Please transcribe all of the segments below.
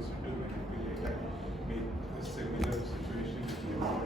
used to manipulate and make a similar situation play out.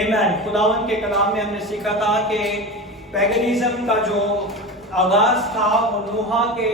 Amen. खुदावन के कलाम में हमने सीखा था कि पैगनिज्म का जो आगाज था वो नोहा के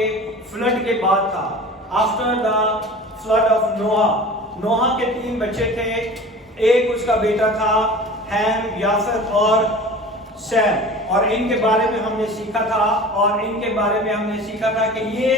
फ्लड के बाद था. आफ्टर द फ्लड ऑफ नोहा, नोहा के 3 बच्चे थे. एक उसका बेटा था हैम, याफेत और सैम, और इनके बारे में हमने सीखा था. और इनके बारे में हमने सीखा था कि ये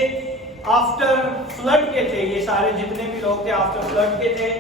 आफ्टर फ्लड के थे. ये सारे जितने भी लोग थे आफ्टर फ्लड के थे.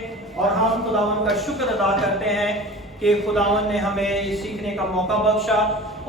और हम खुदावन का शुक्र अदा करते हैं कि खुदावन ने हमें ये सीखने का मौका बख्शा.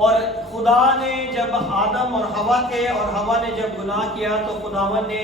और खुदा ने जब आदम और हवा थे और हवा ने जब गुनाह किया तो खुदावन ने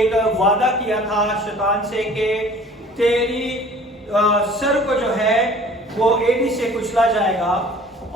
एक वादा किया था शैतान से कि तेरी सर को जो है वो एड़ी से कुचला जाएगा.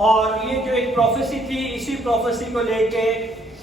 और ये जो एक प्रोफेसी थी, इसी प्रोफेसी को लेके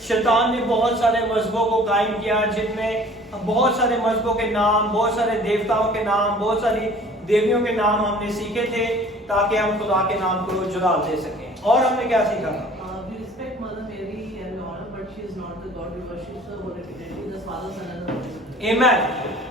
शैतान ने बहुत सारे मजहबों को कायम किया, जिनमें बहुत सारे मजहबों के नाम, बहुत सारे देवताओं के नाम, बहुत सारी देवियों के नाम हमने सीखे थे ताकि हम खुदा के नाम को जलाल दे सकें. और हमने क्या सीखा था? We respect Mother Mary and we honor, but she is not the God. We worship the Holy Trinity, the Father, Son and the Holy Spirit. Amen.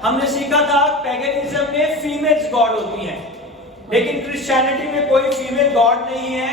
हमने सीखा था पैगनिज्म में फीमेल्स गॉड होती हैं, लेकिन क्रिश्चियनिटी में कोई फीमेल गॉड नहीं है.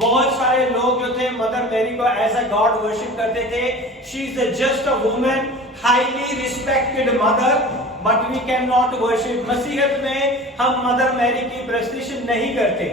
बहुत सारे लोग जो थे मदर मैरी को एज अ गॉड वर्शिप करते थे. She is just a woman, highly respected mother, but we can not worship. मसीहत में हम मदर मैरी की प्रेस्टिशन नहीं करते.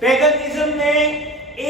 पैगनिज्म में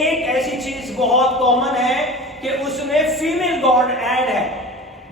एक ऐसी चीज बहुत कॉमन है कि उसमें फीमेल गॉड ऐड है.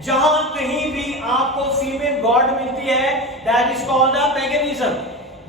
जहां कहीं भी आपको फीमेल गॉड मिलती है, that is called the paganism.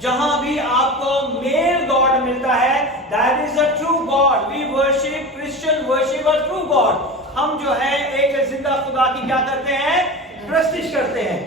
जहां भी आपको मेल गॉड मिलता है, that is a true God. We worship, Christian worship a true God. हम जो है एक जिंदा खुदा की क्या करते हैं? प्रस्तिश करते हैं.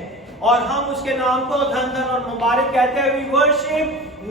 और हम उसके नाम को धन धन और मुबारक कहते हैं. We worship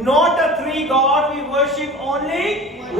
not a 3 god, we worship only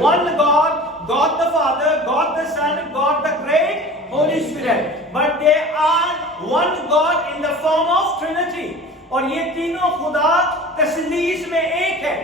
1 God, God the Father, God the Son, God the great Holy Spirit. But they are one God in the form of Trinity. और ये तीनों खुदा तस्लीस में एक है.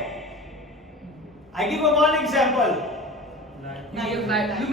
I give you one example.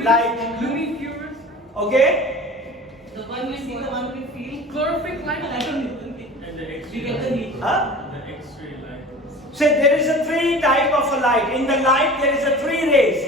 Like Lumifurus, okay, The one we see, the one we feel. chlorophyll light, I don't know. And the We get the heat. huh? The X-ray light. So there is a 3 type of a light. In the light there is a 3 rays.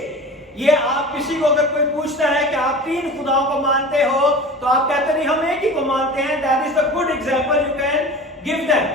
ये आप किसी को अगर कोई पूछता है कि आप 3 खुदाओं को मानते हो, तो आप कहते नहीं हम एक ही को मानते हैं. That is the good example you can give them.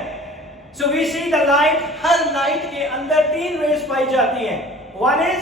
So we see the light. Her light के अंदर 3 रेस पाई जाती हैं. One is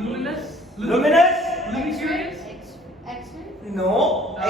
luminous, luminous. lumifurous, No,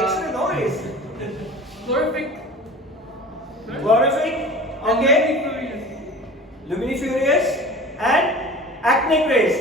X-ray no rays. chlorophyll, Chlorophyll. Okay. lumifurous. Luminiferous and actinic rays.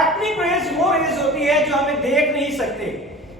Actinic rays वो rays होती है जो हमें देख नहीं सकते,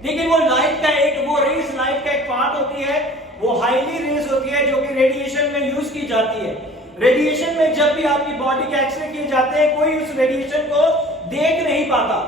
लेकिन वो लाइट का एक, वो रेज लाइट का एक पार्ट होती है. वो हाईली रेज होती है जो कि रेडिएशन में यूज की जाती है. रेडिएशन में जब भी आपकी बॉडी के एक्सरे किए जाते हैं, कोई उस रेडिएशन को देख नहीं पाता.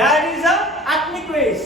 That is a actinic rays.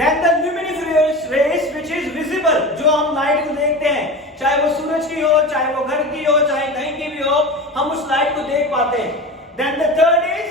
Then the luminiferous rays which is visible, जो हम लाइट को देखते हैं, चाहे वो सूरज की हो, चाहे वो घर की हो, चाहे कहीं की भी हो, हम उस लाइट को देख पाते हैं. Then the third is,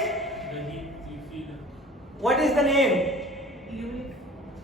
The heat you feel. what is the name?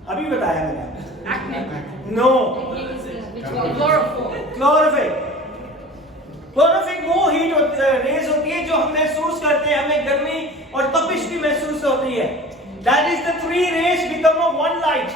अभी बताया मैंने. Acne, No. chlorophyll, Chlorophyll. Chlorophyll वो हीट रेज होती है जो हम महसूस करते हैं, हमें गर्मी और तपिश भी महसूस होती है. That is the 3 rays become a 1 light.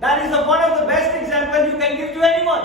That is one of the best example you can give to anyone.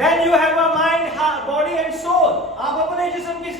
Then you have a mind, heart, body and soul. आप अपने जिस्म की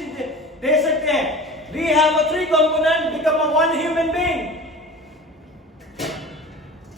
दे सकते हैं. We have a 3 component become a 1 human being.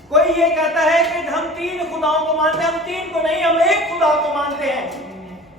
कोई ये कहता है कि हम 3 खुदाओं को मानते हैं. हम 3 को नहीं, हम एक खुदा को मानते हैं.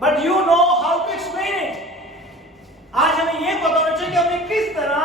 But you know how to explain it. आज हमें ये पता होना चाहिए कि हमें किस तरह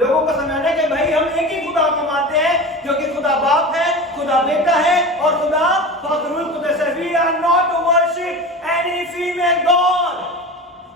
लोगों को समझाना है कि भाई हम एक ही खुदा को मानते हैं, जो कि खुदा बाप है, खुदा बेटा है और खुदा फखरुल कुद्दस है. We are not to worship any female god.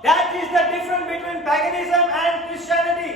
That is the difference between paganism and Christianity.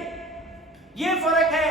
ये फर्क है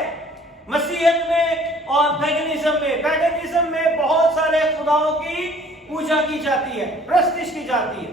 मसीहत में और पैगनिज्म में. पैगनिज्म में बहुत सारे खुदाओं की पूजा की जाती है, प्रस्तिश की जाती है,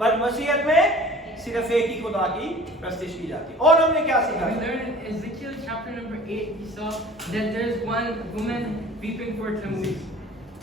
पर मसीहत में सिर्फ एक ही खुदा की प्रस्तिश की जाती है. और हमने क्या सीखा? We learned in Ezekiel chapter number 8, we saw that there's one woman weeping for Tammuz.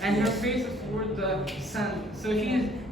and her face was toward the sun. So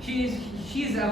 she's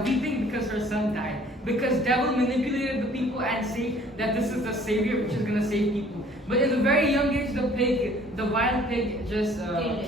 weeping because her son died. Because devil manipulated the people and say that this is the savior which is going to save people. But in a very young age, the wild pig just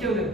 killed him.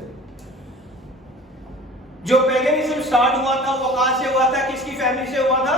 जो पैगनिज्म start हुआ था वो कहां से हुआ था, किसकी family से हुआ था?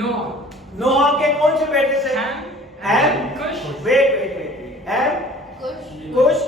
Noah. नोहा के कौन से बेटे से? Ham. हैम, Cush. वेट हैम, कुश,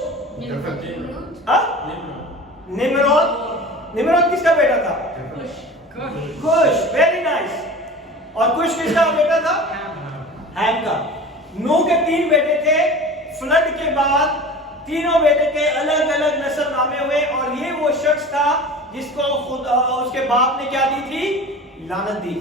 निम्रोद किसका बेटा था? Cush. कुश, वेरी नाइस। और कुश किसका बेटा था? Ham. हैम का। नूह के 3 बेटे थे, फ्लड के बाद तीनों बेटे के अलग अलग नस्लनामे हुए, और ये वो शख्स था जिसको खुद उसके बाप ने क्या दी थी? लानत दी।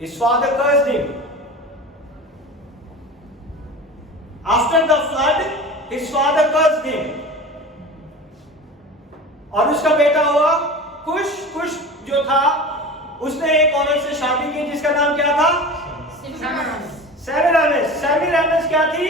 His father cursed him. After the flood, his father cursed him. और उसका बेटा हुआ कुश। कुश जो था उसने एक औरत से शादी की जिसका नाम क्या था? सेमीरामिस। सेमीरामिस क्या थी?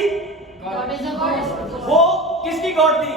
वो किसकी गॉड थी?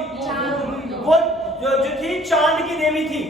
वो जो थी चांद की देवी थी।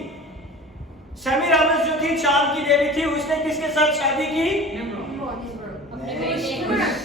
सेमीरामिस जो थी चांद की देवी थी, उसने किसके साथ शादी की?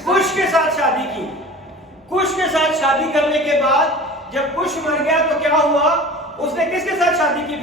कुश के साथ शादी की। कुश के साथ शादी करने के बाद जब कुश मर गया तो क्या हुआ? उसने किसके साथ शादी की?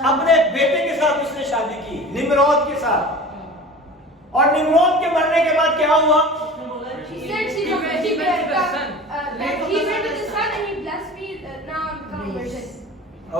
अपने बेटे के साथ उसने शादी की, निम्रोद के साथ। और निम्रोद के मरने के बाद क्या हुआ?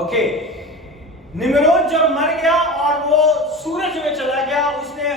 ओके, निम्रोद जब मर गया और वो सूरज में चला गया, उसने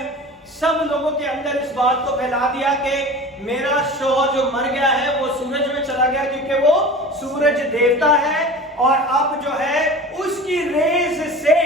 सब लोगों के अंदर इस बात को फैला दिया कि मेरा शौहर जो मर गया है वो सूरज में चला गया, क्योंकि वो सूरज देवता है, और अब जो है उसकी रेज से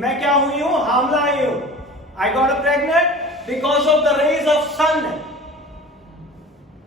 मैं क्या हुई हूं? हामला आई हूं। I got pregnant because of the rays of sun.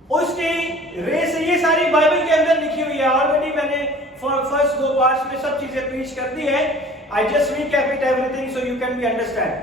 उसकी रेस, ये सारी बाइबल के अंदर लिखी हुई है। ऑलरेडी मैंने फर्स्ट 2 पार्ट्स में सब चीजें प्रीच कर दी है। I just recap it everything so you can be understand.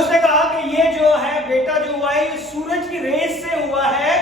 उसने कहा कि ये जो है बेटा जो हुआ है ये सूरज की रेस से हुआ है,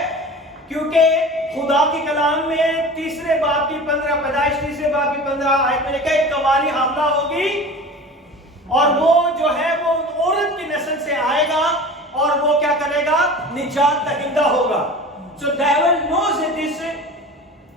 क्योंकि खुदा की कलाम में 3 बाब की 15 पैदाइश 3 बाब की 15 आयत में लिखा है कवारी हमला होगी, और वो जो है वो औरत की नस्ल से आएगा, और वो क्या करेगा? निजात दहिंदा होगा। So devil knows this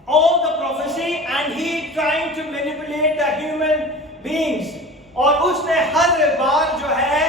all the prophecy and he trying to manipulate the human beings. और उसने हर बार जो है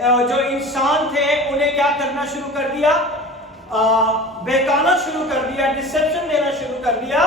जो इंसान थे उन्हें क्या करना शुरू कर दिया? बहकाना शुरू कर दिया, डिसेप्शन देना शुरू कर दिया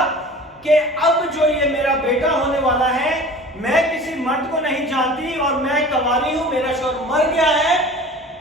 कि अब जो ये मेरा बेटा होने वाला है, मैं किसी मर्द को नहीं जानती और मैं कंवारी हूं, मेरा शौहर मर गया है,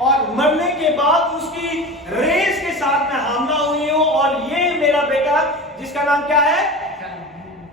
और मरने के बाद उसकी रेस के साथ मैं हमला हुई हूं, और ये मेरा बेटा जिसका नाम क्या है?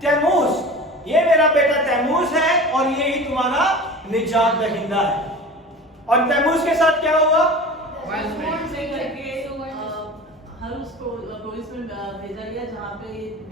तैमूस। ये मेरा बेटा तैमूस है, और ये ही तुम्हारा निजात दहिंदा है। और तैमूस के साथ क्या हुआ?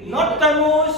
नॉट तैमूस,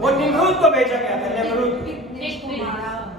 वो निम्रूद को भेजा गया था। निम्रूद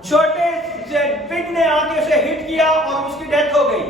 छोटे से पिग ने आके उसे हिट किया और उसकी डेथ हो गई,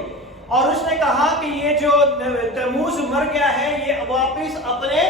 और उसने कहा कि ये जो तैमूस मर गया है ये वापस अपने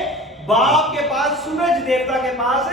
बाप के पास सूरज देवता के पास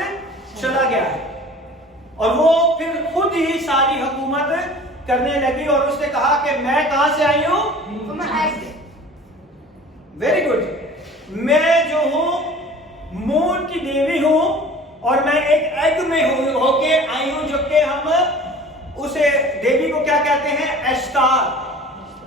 चला गया है, और वो फिर खुद ही सारी हुकूमत करने लगी। और उसने कहा कि मैं कहां से आई हूं? Very good. मैं जो हूं मून की देवी हूं, और मैं एक एग में होके आई हूं, जो कि हम उसे देवी को क्या कहते हैं? एश्तार।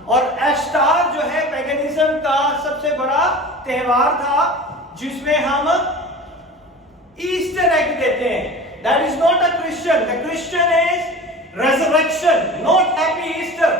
और एश्तार जो है पैगनिज्म का सबसे बड़ा त्योहार था, जिसमें हम ईस्टर एग देते हैं। That is not a Christian, the Christian is resurrection, not happy Easter.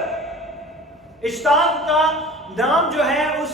Ishtar का नाम जो है उस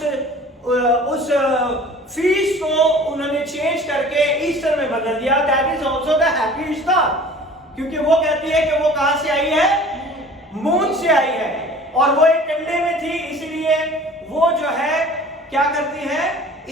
फीस को उन्होंने चेंज करके ईस्टर में बदल दिया। That is also the happy Easter, क्योंकि वो कहती है कि वो कहां से आई है? मून से आई है, और वो एक अंडे में थी, इसलिए वो जो है क्या करती है?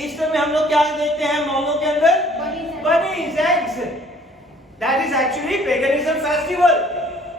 ईस्टर में हम लोग क्या देखते हैं मॉलों के अंदर? bunnies, eggs. That is actually paganism festival.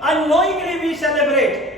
Unknowingly we celebrate.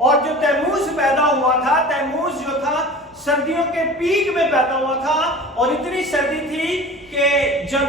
और जो तैमूस पैदा हुआ था, तैमूस जो था सर्दियों के पीक में पैदा हुआ था, और इतनी सर्दी थी कि जब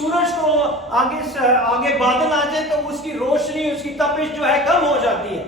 सूरज को आगे बादल आ जाए तो उसकी रोशनी, उसकी तपिश जो है कम हो जाती है।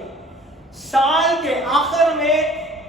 साल के आखिर में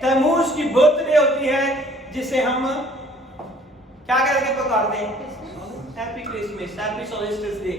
तैमूज की बर्थडे होती है, जिसे हम क्या करके पुकारते हैं? Happy Christmas, happy solstice day.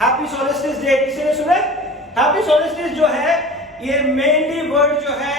Happy solstice day किसी ने सुना? हैप्पी सोलिस्टिस जो है ये मेनली वर्ड जो है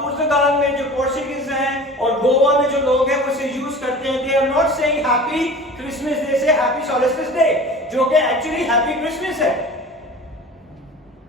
पुर्तगाल में जो पोर्चुगीज हैं और गोवा में जो लोग हैं वो इसे यूज करते हैं। They are not saying happy Christmas day, say happy solstice day, जो कि एक्चुअली हैप्पी क्रिसमस है।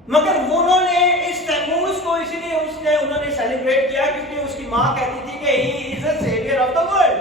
मगर उन्होंने इस तैमूज को इसलिए उन्होंने सेलिब्रेट किया क्योंकि उसकी मां कहती थी कि he is the saviour of the world.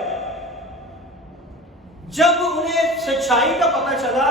जब उन्हें सच्चाई का पता चला,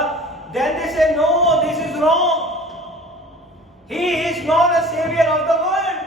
then they said no, this is wrong, he is not a savior of the world।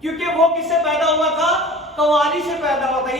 क्योंकि वो किससे पैदा हुआ था? कंवारी से पैदा हुआ था।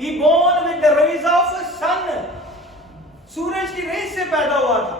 he born with the rays of the sun, सूरज की रेस से पैदा हुआ था।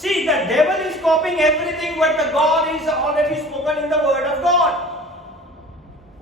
See, the devil is copying everything what the God is already spoken in the word of God।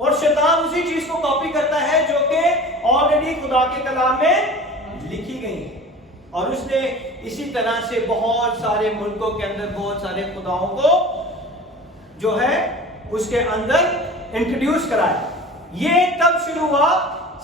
और शैतान उसी चीज को कॉपी करता है जो कि ऑलरेडी खुदा के कलाम में लिखी गई है। और उसने इसी तरह से बहुत सारे मुल्कों के अंदर बहुत सारे खुदाओं को जो है उसके अंदर इंट्रोड्यूस कराया। ये तब शुरू हुआ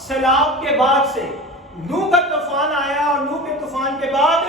सैलाब के बाद से। नूह का तूफान आया और नूह के तूफान के बाद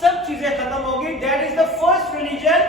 सब चीजें खत्म हो गई। That is the first religion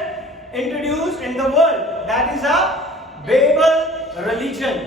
introduced in the world, that is a Babel religion.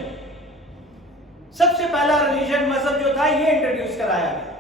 सबसे पहला रिलीजन मजहब जो था ये इंट्रोड्यूस कराया गया।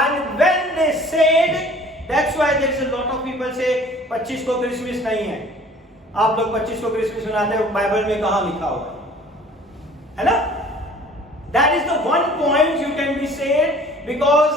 And when they said, that's why there is a lot of people say 25 को क्रिसमस नहीं है। आप लोग 25 को क्रिसमस मनाते हो, बाइबल में कहां लिखा हुआ है ना? That is the one point you can be said, because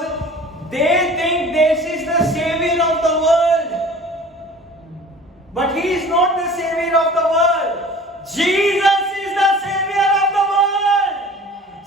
they think this is the savior of the world, but he is not the savior of the world। Jesus is the savior of the world।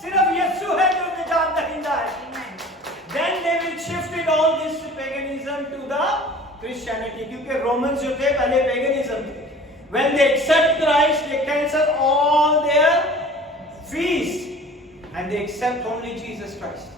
सिर्फ यीशु है जो निजात दहिंदा है। Then they will shift it all this paganism to the Christianity, क्योंकि Romans जो थे पहले paganism थे। When they accept Christ, they cancel all their feasts and they accept only Jesus Christ।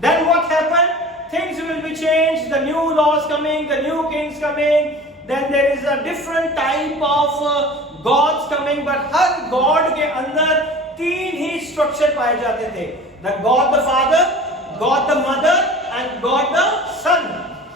Then what happened? Things will be changed. The new laws coming, the new kings coming. Then there is a different type of gods coming, but her God के अंदर तीन ही structure पाए जाते थे। The God the Father, God the Mother and God the Son.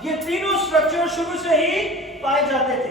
ये तीनों structure शुरू से ही पाए जाते थे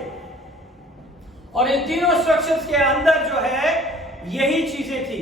और इन तीनों स्ट्रक्चर्स के अंदर जो है यही चीजें थी।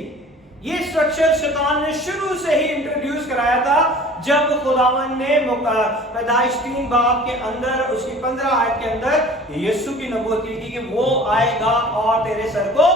ये स्ट्रक्चर शैतान ने शुरू से ही इंट्रोड्यूस कराया था जब खुदावन ने पैदाइश 3 बाब के अंदर उसकी 15 आयत के अंदर यीशु की नबूवत की थी कि वो आएगा और तेरे सर को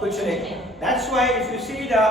कुचलेगा। That's why if you see the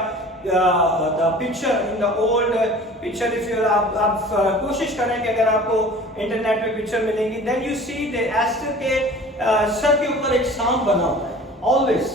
picture in the old picture, if you आप कोशिश करें कि अगर आपको इंटरनेट पे पिक्चर मिलेंगी, then you see the Easter के सर के ऊपर एक सांप बना हुआ है always,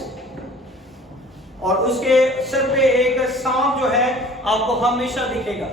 और उसके सर पे एक सांप जो है आपको हमेशा दिखेगा।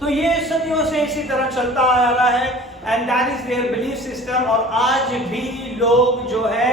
तो ये सदियों से इसी तरह चलता आ रहा है and that is their belief system। और आज भी लोग जो है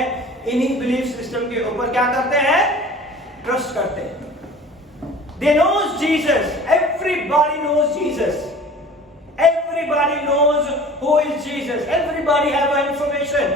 इन्हीं बिलीफ सिस्टम के ऊपर क्या करते हैं? ट्रस्ट करते हैं। They knows Jesus, everybody knows Jesus, everybody knows who is Jesus, everybody have an information।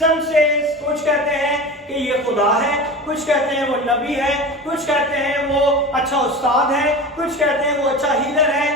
Some says, कुछ कहते हैं कि ये खुदा है, कुछ कहते हैं वो नबी है, कुछ कहते हैं वो अच्छा उस्ताद है, कुछ कहते हैं वो अच्छा हीलर है,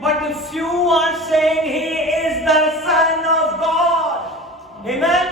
but few are saying he is the son of God। Amen।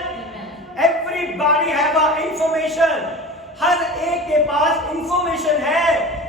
Everybody have a information, हर एक के पास इंफॉर्मेशन है,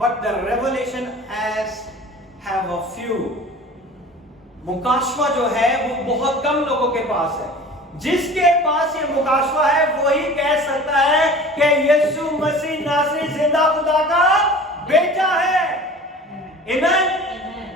but the revelation has have a few। मुकाशवा जो है वो बहुत कम लोगों के पास है। जिसके पास ये मुकाशवा है वही कह सकता है कि यीशु मसीह नासरी जिंदा खुदा का बेटा है। आमीन।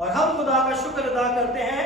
और हम खुदा का शुक्र अदा करते हैं।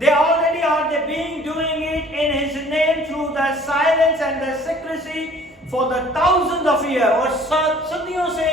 They already are they being doing it in His name through the silence and the secrecy for the thousands of years। और सदियों से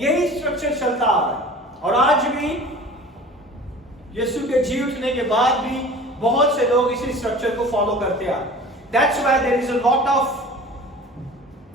यही स्ट्रक्चर चलता आ रहा है और आज भी यीशु के जी उठने के बाद भी बहुत से लोग इसी स्ट्रक्चर को फॉलो करते आ रहे हैं। That's why there is a lot of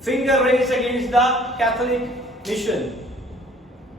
finger raised against the Catholic mission,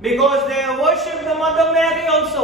because they worship the Mother Mary also.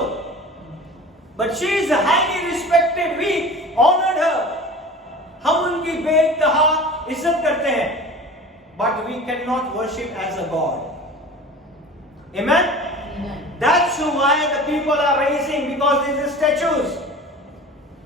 But she is highly respected. We honored her. हम उनकी बेइंतहा इज्जत करते हैं. But we cannot worship as a God. Amen? Amen. That's why the people are raising, because these are statues.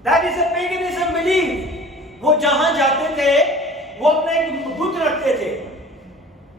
That is a paganism belief. वो जहां जाते थे वो अपना एक बुत रखते थे,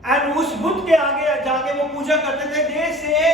एंड उस बुत के आगे जाके वो पूजा करते थे. They say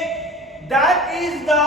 that is the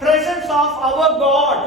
presence of our God.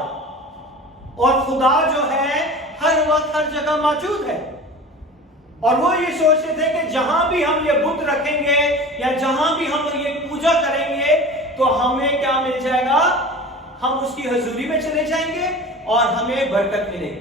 और खुदा जो है हर वक्त हर जगह मौजूद है. और वो ये सोचते थे कि जहां भी हम ये बुत रखेंगे या जहां भी हम ये पूजा करेंगे तो हमें क्या मिल जाएगा, हम उसकी हजूरी में चले जाएंगे और हमें बरकत मिलेगी.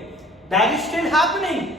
That is still happening.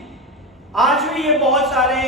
आज भी ये बहुत सारे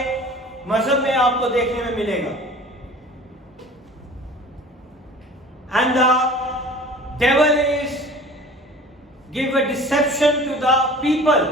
मजहब में आपको देखने में मिलेगा. And the devil is give a deception to the people.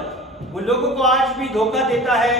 वो लोगों को आज भी धोखा देता है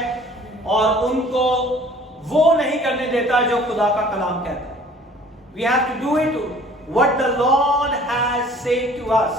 और उनको वो नहीं करने देता जो खुदा का कलाम कहता है. We have to do it what the Lord has said to us.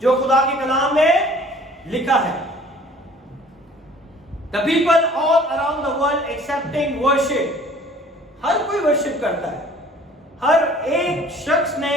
जो खुदा के कलाम में लिखा है. The people all around the world accepting worship. हर कोई वर्शिप करता है. हर एक शख्स ने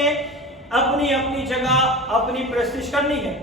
अपनी अपनी जगह अपनी प्रस्तुति करनी है.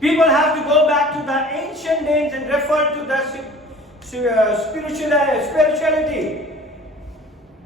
People have to go back to the ancient days and refer to the spirituality.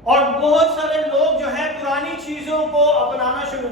और बहुत सारे लोग जो है पुरानी चीजों को अपनाना शुरू,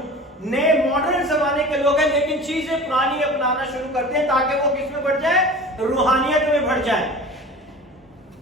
नए मॉडर्न जमाने के लोग हैं लेकिन चीजें पुरानी अपनाना शुरू करते हैं ताकि वो किस में बढ़ जाए, रूहानियत में बढ़ जाए.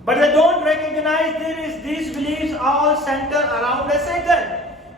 But they don't recognize these beliefs all center around a Satan.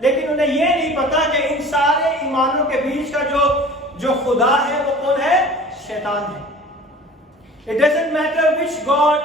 लेकिन उन्हें ये नहीं पता कि इन सारे ईमानों के बीच का जो खुदा है वो कौन है, शैतान है. It doesn't matter which God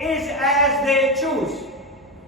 is as they choose.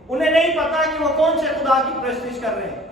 उन्हें नहीं पता कि वो कौन से खुदा की प्रस्तुति कर रहे हैं.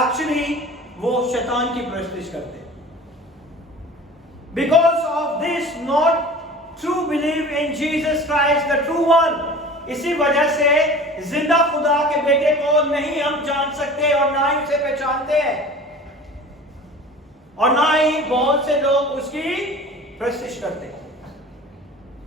Actually वो शैतान की प्रस्तुति करते हैं. Because of this not true belief in Jesus Christ the true one. इसी वजह से जिंदा खुदा के बेटे को नहीं हम जान सकते और ना ही उसे पहचानते हैं और ना ही बहुत से लोग उसकी प्रस्तुति करते हैं.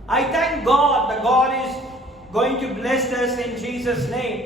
I thank God that God is going to bless us in Jesus' name.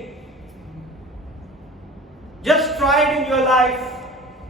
Just try it in your life.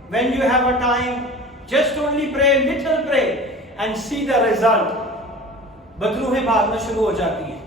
When you have a time, just only pray, little pray and see the result. बदरूहें भागना शुरू हो जाती है.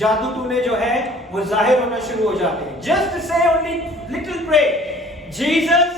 जादू टूने जो है वो जाहिर होना शुरू हो जाते हैं. Just say only little pray. Jesus,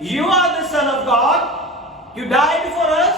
you are the Son of God. You died for us.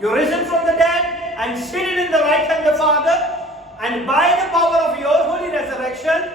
You're risen from the dead and seated in the right hand of the Father. And by the power of your holy resurrection,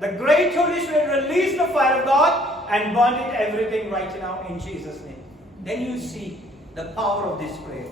the great Holy Spirit release the fire of God and burn it everything right now in Jesus' name. Then you see the power of this prayer.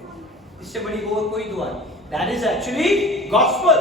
इससे बड़ी और कोई दुआ नहीं. That is actually gospel.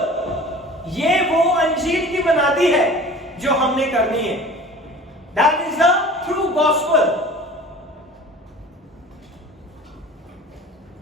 ये वो अंजील की बनाती है जो हमने करनी है. That is the true gospel.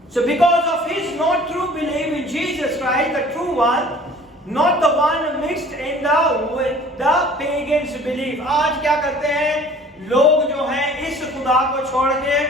So because of his not true belief in Jesus Christ, the true one, not the one mixed in with the pagans belief. आज क्या करते हैं लोग जो हैं, इस खुदा को छोड़ के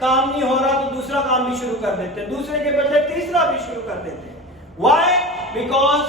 काम नहीं हो रहा तो दूसरा काम भी शुरू कर देते हैं, दूसरे के बदले तीसरा भी शुरू कर देते हैं. Why? Because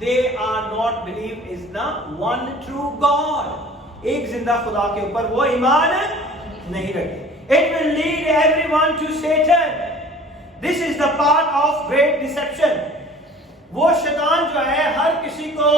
they are not believe is the one true God. एक जिंदा खुदा के ऊपर वो ईमान नहीं रखते. It will lead everyone to Satan. This is the part of great deception. वो शैतान जो है हर किसी को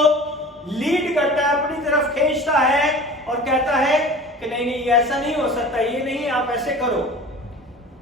लीड करता है, अपनी तरफ खींचता है और कहता है कि नहीं नहीं ऐसा नहीं हो सकता, ये नहीं, आप ऐसे करो.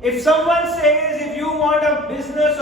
If someone says if you want a business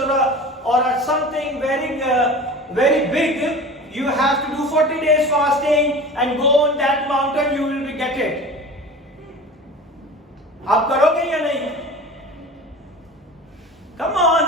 or something very big, you have to do 40 days fasting and go on that mountain, you will get it. आप करोगे या नहीं? Come on.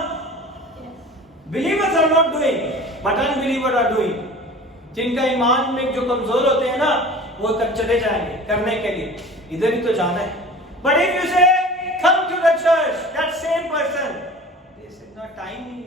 Believers are not doing, but unbelievers are doing. जिनका ईमान में जो कमजोर होते हैं ना, वो तब चले जाएंगे करने के लिए, इधर ही तो जाना है. But if you say come to the church, that same person, they say no time.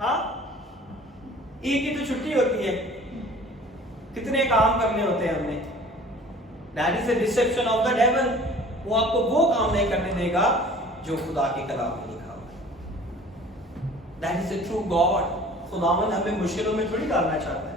हाँ? ई की तो छुट्टी होती है, कितने काम करने होते हैं हमने। That is the deception of the devil. वो आपको वो काम नहीं करने देगा जो खुदा के कलाम में लिखा हुआ। That is the true God. खुदावन हमें मुश्किलों में थोड़ी डालना चाहता है,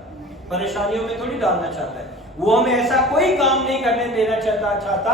परेशानियों में थोड़ी डालना चाहता है। वो हमें ऐसा कोई काम नहीं करने देना चाहता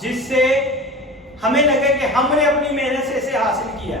जिससे हमें लगे कि हमने अपनी मेहनत से इसे हासिल किया।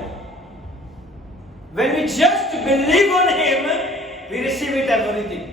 When we just believe on Him, we receive it everything.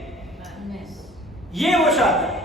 ये वो चाहता है।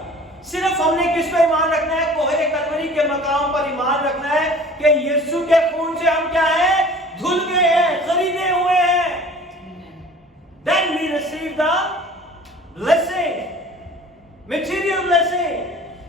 सिर्फ हमने किस पर ईमान रखना है? कोहे कलवरी के मकाम पर ईमान रखना है कि यीशु के खून से हम क्या है? धुल गए हैं, खरीदे हुए हैं। Then we receive the blessing, material blessing,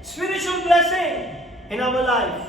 spiritual blessing in our life.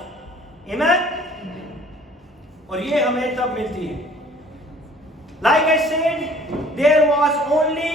Amen? और ये हमें तब मिलती है। Like I said, there was only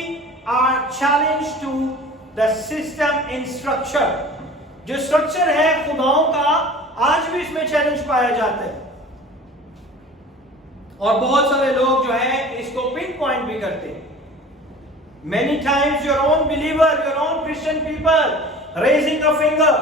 a challenge to the system in structure. जो स्ट्रक्चर है खुदाओं का, आज भी इसमें चैलेंज पाया जाता है। और बहुत सारे लोग जो है इसको पिन पॉइंट भी करते हैं। Many times your own believer, your own Christian people raising a finger.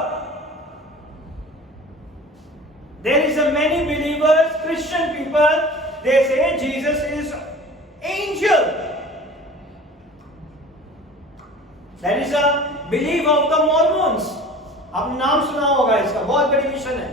There is a many believers, Christian people, they say Jesus is angel. That is a belief of the Mormons. आपने नाम सुना होगा इसका, बहुत बड़ी mission है।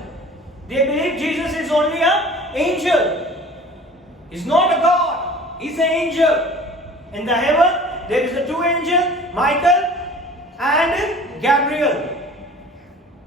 They believe Jesus is only an angel. He's not a God. He's an angel. In the heaven, there is a two angels, Michael and Gabriel.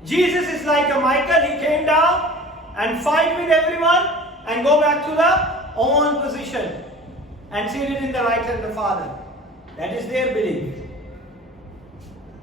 Jesus is like a Michael. He came down and fight with everyone and go back to the own position and seated in the right hand of the Father. That is their belief.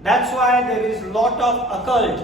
That's why there is lot of occult.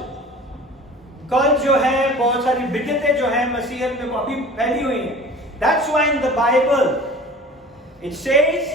Cult जो है, बहुत सारी बिदअतें जो है मसीहत में अभी फैली हुई हैं. That's why in the Bible it says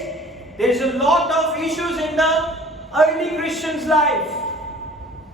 there is a lot of issues in the early Christians' life.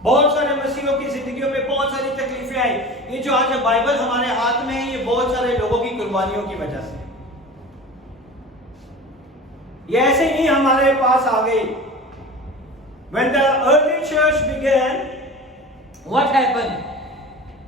बहुत सारे मसीहों की जिंदगियों में बहुत सारी तकलीफें आई. ये जो आज बाइबल हमारे हाथ में है, ये बहुत सारे लोगों की कुर्बानियों की वजह से. ये ऐसे ही हमारे पास आ गई. When the early church began, what happened?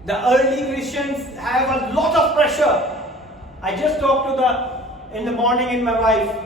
The early Christians have a lot of pressure. I just talked in the morning in my wife.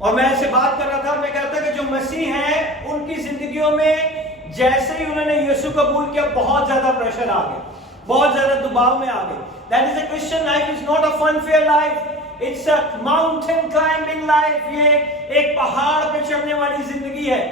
और मैं ऐसे बात कर रहा था, मैं कहता कि जो मसीह हैं उनकी जिंदगियों में जैसे ही उन्होंने यीशु कबूल किया, बहुत ज्यादा प्रेशर आ गया, बहुत ज्यादा दबाव में आ गए. That is a Christian life is not a fun fair life. It's a mountain climbing life. ये एक पहाड़ पे चढ़ने वाली जिंदगी है.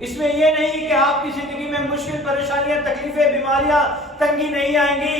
इसमें ये नहीं कि आपकी जिंदगी में मुश्किल, परेशानियां, तकलीफें, बीमारियां, तंगी नहीं आएंगी.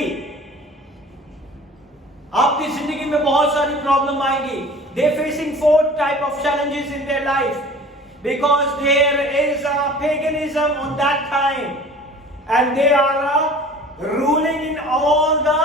आपकी जिंदगी में बहुत सारी प्रॉब्लम आएंगी. They're facing 4 type of challenges in their life because there is a paganism on that time and they are ruling in all the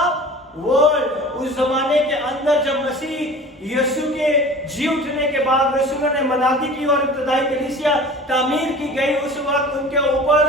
world. उस जमाने के अंदर जब मसीह यीशु के जी उठने के बाद रसूलों ने मनादी की और इब्तिदाई कलीसिया तामीर की गई, उस वक्त उनके ऊपर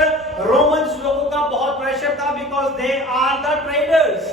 रोमन्स लोगों का बहुत प्रेशर था because they are the traders,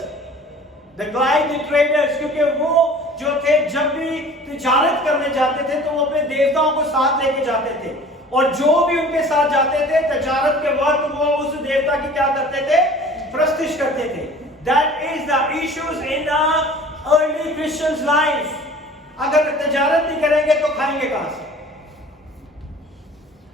the glide traders. क्योंकि वो जो थे जब भी तिजारत करने जाते थे तो वो अपने देवताओं को साथ लेके जाते थे, और जो भी उनके साथ जाते थे तिजारत के वक्त वो उस देवता की क्या करते थे? प्रस्तिश करते थे. That is the issues in the early Christians' life. अगर तिजारत नहीं करेंगे तो खाएंगे कहां से?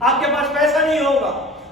आपके पास पैसा नहीं होगा,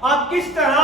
आप किस तरह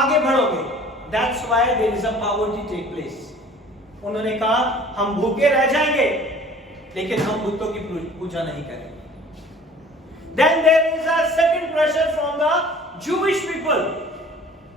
आगे बढ़ोगे? That's why there is a poverty take place. उन्होंने कहा हम भूखे रह जाएंगे लेकिन हम बुतों की पूजा नहीं करेंगे. Then there is a second pressure from the Jewish people,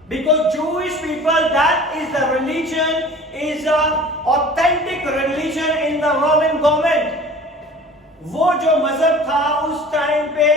because Jewish people, that is the religion, is a authentic religion in the Roman government. वो जो मजहब था उस टाइम पे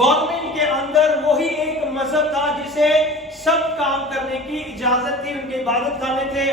गवर्नमेंट के अंदर वही एक मजहब था जिसे सब काम करने की इजाजत थी. उनके इबादत खाने थे,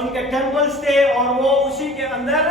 उनके टेंपल्स थे और वो उसी के अंदर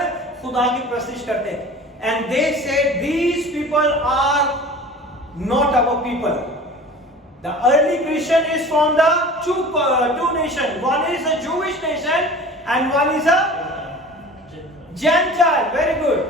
खुदा की प्रस्तिश करते थे. And they said these people are not our people. The early Christian is from the two nations. One is a Jewish nation and one is a Gentile. Very good.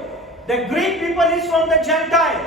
The Greek people is from the Gentile.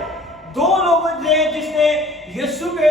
दो लोगों ने जिसने यीशु के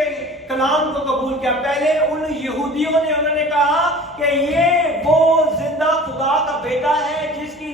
कलाम को कबूल किया। पहले उन यहूदियों ने उन्होंने कहा कि ये वो जिंदा खुदा का बेटा है जिसकी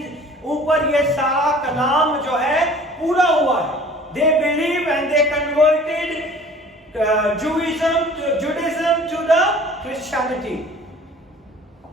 ऊपर ये सारा कलाम जो है पूरा हुआ है। They believe and they converted Judaism to the Christianity.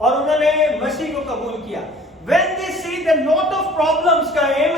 और उन्होंने मसीह को कबूल किया। When they see the lot of problems came,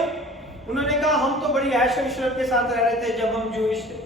उन्होंने कहा हम तो बड़ी ऐश इशरत के साथ रह रहे थे जब हम जूइश थे,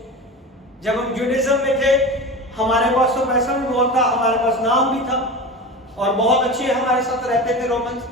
जब हम जुडिज्म में थे, हमारे पास तो पैसा भी बहुत था, हमारे पास नाम भी था और बहुत अच्छे हमारे साथ रहते थे रोमन्स।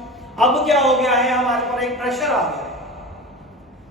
अब क्या हो गया है, हमारे पर एक प्रेशर आ गया।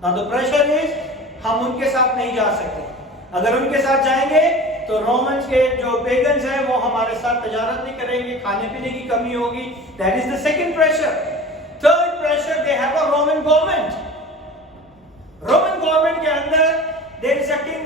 Now the pressure is हम उनके साथ नहीं जा सकते। अगर उनके साथ जाएंगे तो रोमन्स के जो पेगन्स हैं वो हमारे साथ तजारत नहीं करेंगे, खाने पीने की कमी होगी। That is the second pressure. Third pressure, they have a Roman government. Roman government के अंदर there is a king,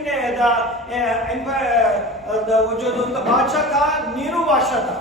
जो उनका बादशाह था, नीरू बादशाह था।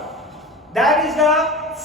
That is the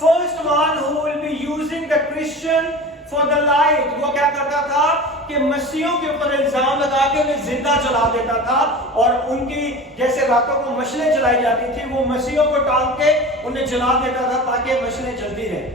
first one who will be using the Christian for the light. वो क्या करता था कि मसीहों के ऊपर इल्जाम लगा के उन्हें जिंदा जला देता था और उनकी जैसे रातों को मशलें जलाई जाती थी वो मसीहों को टांग के उन्हें जला देता था ताकि मशलें जलती रहे।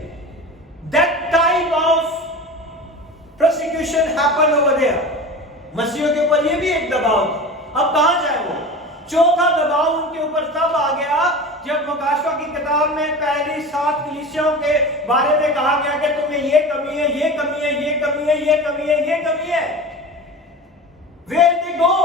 That type of persecution happened over there. मसीहों के ऊपर ये भी एक दबाव था। अब कहां जाए वो? चौथा दबाव उनके ऊपर तब आ गया जब मुकाशवा की किताब में पहली 7 कलीसियाओं के बारे में कहा गया कि तुम्हें ये कमी है, ये कमी है, ये कमी है, ये कमी है, ये कमी है। Where they go?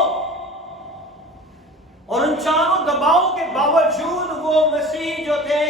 और उन चारों दबावों के बावजूद वो मसीह जो थे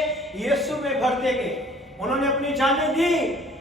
यीशु में भरते गए। उन्होंने अपनी जानें दी,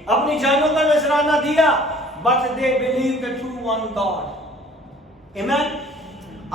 अपनी जानों का नजराना दिया, but they believe the true one God. Amen.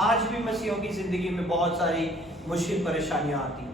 आज भी मसीहों की जिंदगी में बहुत सारी मुश्किल परेशानियां आती हैं।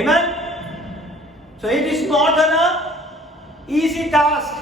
Amen. So it is not an easy task.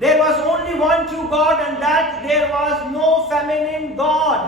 There was only one true God and that there was no feminine God.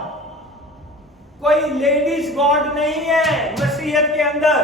कोई लेडीज गॉड नहीं है मसीहत के अंदर।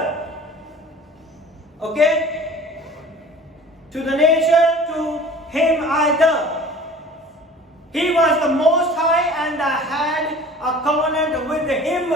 Okay? To the nature, to him either. He was the most high and had a covenant with him.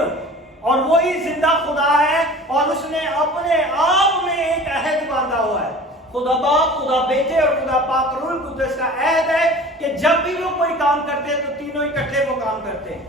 और वही जिंदा खुदा है और उसने अपने आप में एक अहद बांधा हुआ है। खुदा बाप, खुदा बेटे और खुदा पाक रूह कुद्दस का अहद है कि जब भी वो कोई काम करते हैं तो तीनों इकट्ठे वो काम करते हैं।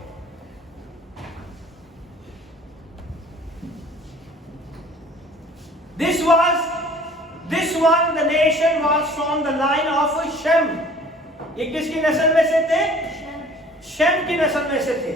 This one, the nation was from the line of Shem. ये किसकी नस्ल में से थे? शेम की नस्ल में से थे।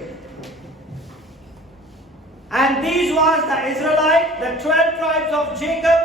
And these was the Israelite, the 12 tribes of Jacob.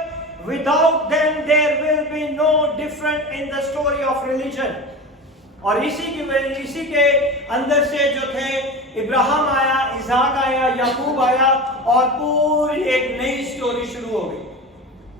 Without them there will be no difference in the story of religion. और इसी के अंदर से जो थे इब्राहिम आया, इसाक आया, याकूब आया और पूरी एक नई स्टोरी शुरू हो गई।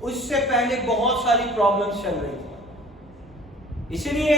उससे पहले बहुत सारी प्रॉब्लम्स चल रही थी। इसलिए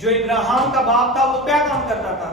जो इब्राहिम का बाप था वो क्या काम करता था?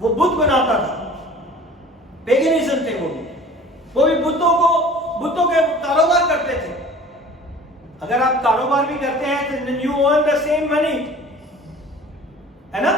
वो बुत बनाता था। पेगनिज्म थे वो भी बुतों के कारोबार करते थे। अगर आप कारोबार भी करते हैं तो you earn the same money, है ना?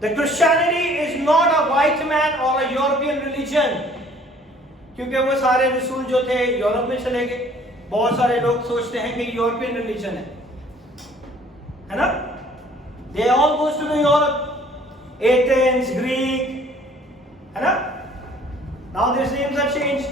The Christianity is not a white man or a European religion. क्योंकि वो सारे रसूल जो थे यूरोप में चले गए। बहुत सारे लोग सोचते हैं कि यूरोपियन रिलीजन है ना? They all goes to the Europe, Athens, Greek, है ना? Now their names are changed.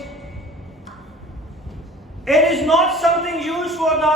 It is not something used for the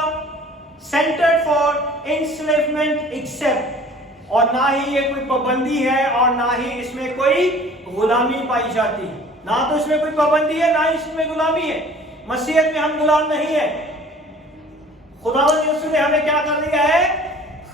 center for enslavement except, और ना ही ये कोई पाबंदी है और ना ही इसमें कोई गुलामी पाई जाती है। ना तो इसमें कोई पाबंदी है ना ही इसमें गुलामी है। मसीहत में हम गुलाम नहीं है। खुदावंद यीशु ने हमें क्या कर दिया है?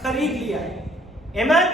खरीद लिया है। Amen?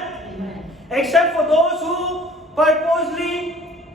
Except for those who purposely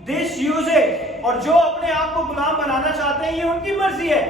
disuse it. और जो अपने आप को गुलाम बनाना चाहते हैं ये उनकी मर्जी है।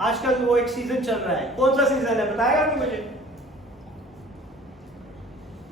आजकल वो एक सीजन चल रहा है। कौन सा सीजन है बताएगा आपको मुझे?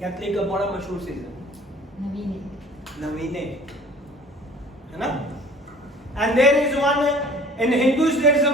कैथलिक का बड़ा मशहूर सीजन नवीने, है ना? And there is one In Hindus, there is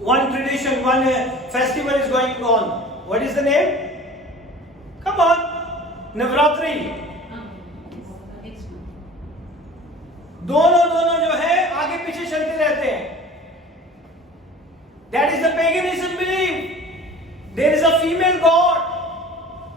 one tradition, one festival is going on. What is the name? Come on, Navratri. दोनों जो है आगे पीछे चलते रहते हैं. That is the paganism belief. There is a female god.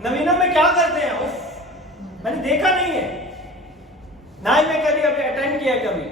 नवीना में क्या करते हैं? उफ, मैंने देखा नहीं है, ना ही मैं कभी अटेंड किया कभी.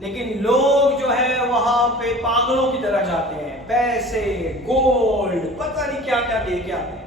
लेकिन लोग जो है वहां पे पागलों की तरह जाते हैं, पैसे, गोल्ड, पता नहीं क्या क्या दे के आते हैं.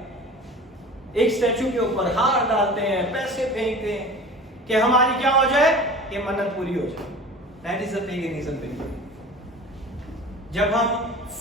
एक स्टैचू के ऊपर हार डालते हैं, पैसे फेंकते हैं कि हमारी क्या हो जाए, ये मन्नत पूरी हो जाए. That is the paganism belief. जब हम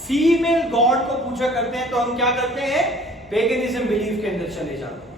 फीमेल गॉड को पूजा करते हैं तो हम क्या करते हैं, पेगनिज्म बिलीफ के अंदर चले जाते हैं.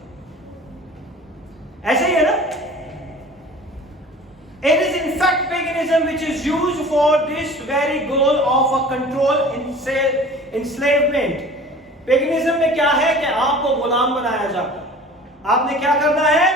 ऐसे ही है ना. It is in fact paganism which is used for this very goal of a control enslavement. Paganism में क्या है कि आपको गुलाम बनाया जाता है. आपने क्या करना है,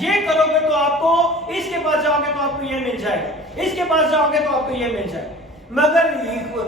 ये करोगे तो आपको, इसके पास जाओगे तो आपको ये मिल जाएगा, इसके पास जाओगे तो आपको ये मिल जाएगा. मगर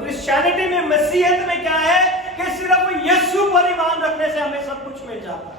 क्रिश्चियनिटी में, मसीहत में क्या है कि सिर्फ यीशु पर ईमान रखने से हमें सब कुछ मिल जाता है.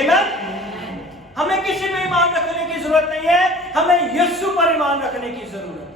आमीन. हमें किसी में ईमान रखने की जरूरत नहीं है, हमें यीशु पर ईमान रखने की जरूरत है,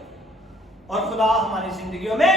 और खुदा हमारी जिंदगियों में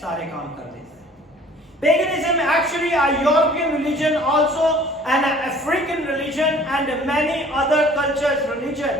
सारे काम कर देता है. Paganism actually a European religion, also an African religion and many other cultures religion.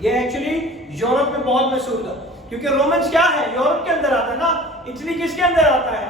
ये एक्चुअली यूरोप में बहुत मशहूर था, क्योंकि रोमन्स क्या है, यूरोप के अंदर आता है ना. इटली किसके अंदर आता है,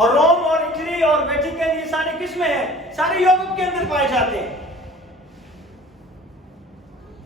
और रोम और इटली और वेटिकन, ये सारे किस में है, सारे यूरोप के अंदर पाए जाते हैं.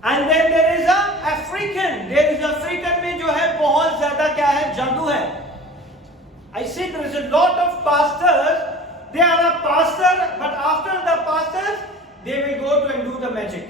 And then there is African में जो है बहुत ज्यादा क्या है, जादू है. I see there is a lot of pastors. They are a pastor, but after the pastors, they will go to and do the magic.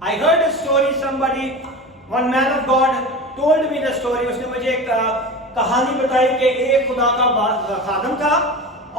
I heard a story. Somebody, one man of God, told me the story. उसने मुझे एक कहानी बताई कि एक खुदा का खादम था,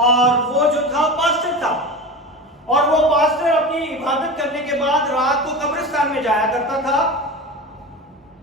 और वो जो था पास्टर था, और वो पास्टर अपनी इबादत करने के बाद रात को कब्रिस्तान में जाया करता था.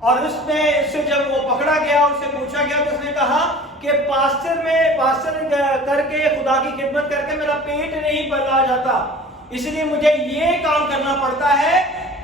और उससे जब वो पकड़ा गया, उससे पूछा गया, तो उसने कहा कि पास्टर करके, खुदा की खिदमत करके मेरा पेट नहीं भरा जाता, इसलिए मुझे ये काम करना पड़ता है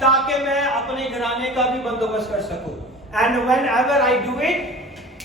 ताकि मैं अपने घराने का भी बंदोबस्त कर सकूं. And whenever I do it,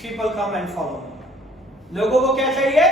people come and follow. लोगों को क्या चाहिए,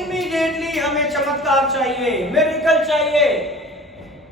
इमीडिएटली हमें चमत्कार चाहिए, मिरेकल चाहिए.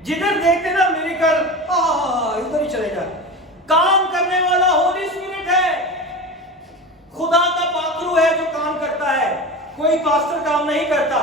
जिधर देखते ना मिरेकल, इधर ही चले जाते. काम करने वाला होली स्पिरिट है, खुदा का पाखरू है जो काम करता है, कोई पास्टर काम नहीं करता.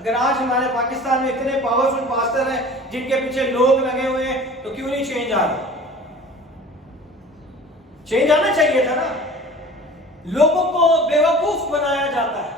अगर आज हमारे पाकिस्तान में इतने पावरफुल पास्टर हैं जिनके पीछे लोग लगे हुए हैं, तो क्यों नहीं चेंज आ रहा? चेंज आना चाहिए था ना. लोगों को बेवकूफ बनाया जाता है.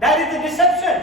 That is the deception.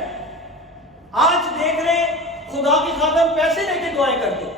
आज देख रहे खुदा की खादम पैसे लेके दुआएं करते.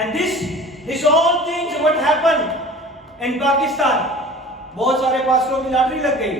And this all things what happened in Pakistan. बहुत सारे पास्टरों की लॉटरी लग गई.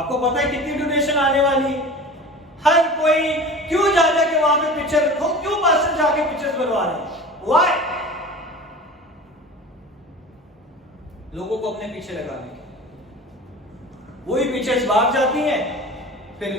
आपको पता है कितनी डोनेशन आने वाली. हर कोई क्यों जा के वहां पे पिक्चर, क्यों पास्टर जाके पिक्चर्स बनवा रहे हैं? Why? लोगों को अपने पीछे लगाने के. वही पिक्चर्स भाग जाती हैं, फिर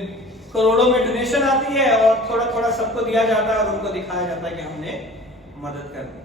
करोड़ों में डोनेशन आती है, और थोड़ा थोड़ा सबको दिया जाता है, और उनको दिखाया जाता है कि हमने मदद कर दी.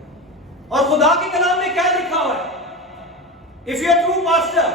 और खुदा के कलाम में क्या लिखा हुआ है, if you are true pastor,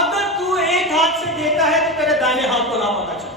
अगर तू एक हाथ से देता है तो तेरे दाहिने हाथ को ना पता चले.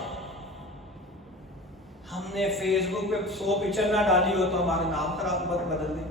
हमने फेसबुक पे 100 पिक्चर ना डाली हो तो हमारा नाम खराब मत बदल दे.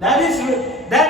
That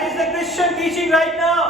is the Christian teaching right now.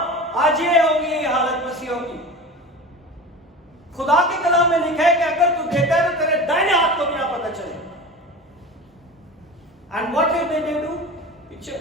आज ये होगी हालत मसीहों की. खुदा के कलाम में लिखा है कि अगर तू देता है तो तेरे दाहिने हाथ को भी ना पता चले. And what will they do? Picture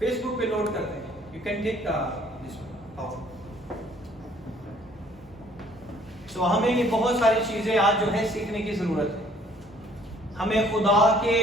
Facebook पे लोड करते हैं. You can take this one. So हमें ये बहुत सारी चीजें आज जो है सीखने की जरूरत है. हमें खुदा के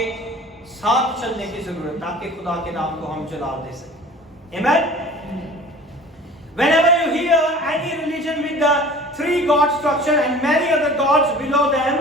साथ चलने की जरूरत है ताकि खुदा के नाम को हम जलाल दे सकें. आमीन. Whenever you hear any religion with the three god structure and many other gods below them,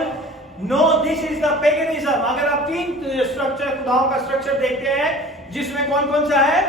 no, this is the paganism. अगर आप 3 स्ट्रक्चर, खुदाओं का स्ट्रक्चर देखते हैं, जिसमें कौन कौन सा है?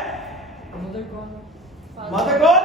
Mother God. Mother god,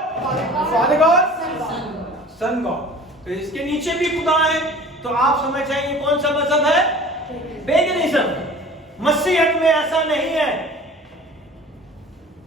father god, son god. तो इसके नीचे भी खुदा है, तो आप समझ जाएंगे कौन सा मजहब है? पेगनिज्म। मसीहत में ऐसा नहीं है।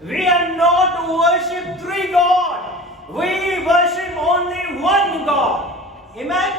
We are not to worship 3 God. We worship only one God. Amen?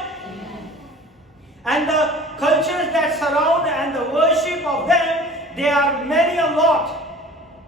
And the cultures that surround and the worship of them, they are many a lot.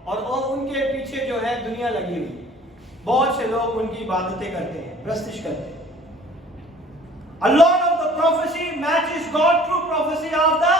और उनके पीछे जो है दुनिया लगी हुई, बहुत से लोग उनकी इबादतें करते हैं, प्रस्तिश करते हैं। A lot of the prophecy matches God through prophecy of the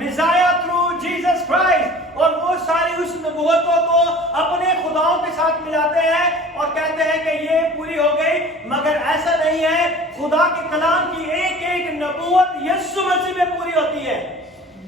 Messiah through Jesus Christ. और वो सारी उस नबूवतों को अपने खुदाओं के साथ मिलाते हैं और कहते हैं कि ये पूरी हो गई, मगर ऐसा नहीं है। खुदा के कलाम की एक एक नबूवत यीशु मसीह में पूरी होती है।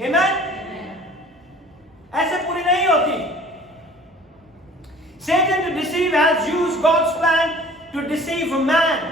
आमीन? ऐसे पूरी नहीं होती। Satan to deceive has used God's plan to deceive man.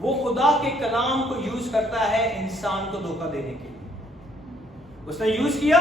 वो खुदा के कलाम को यूज करता है इंसान को धोखा देने के लिए। उसने यूज किया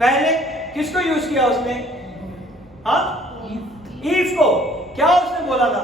पहले, किसको यूज किया उसने? हाँ, ईव को। क्या उसने बोला था?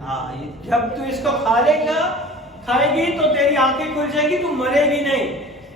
हाँ, जब तू इसको खा लेगा, खाएगी तो तेरी आंखें खुल जाएगी, तू मरेगी नहीं।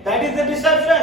That is the deception.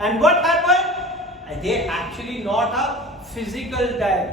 And what happened? They actually not a physical death.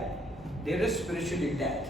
They are spiritually dead.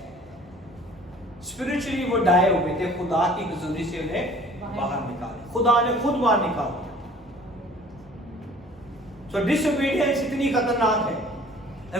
Spiritually वो डाय हो गए थे, खुदा की हुजूरी से उन्हें बाहर निकाले, खुदा ने खुद बाहर निकाल दिया। So disobedience इतनी खतरनाक है,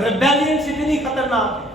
rebellion इतनी खतरनाक है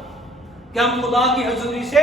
कि हम खुदा की हुजूरी से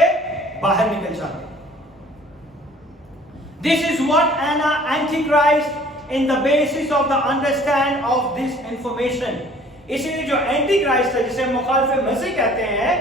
बाहर निकल जाते हैं। This is what an antichrist in the basis of the understand of this information. इसीलिए जो एंटी क्राइस्ट है, जिसे मुखालिफ मसीह कहते हैं,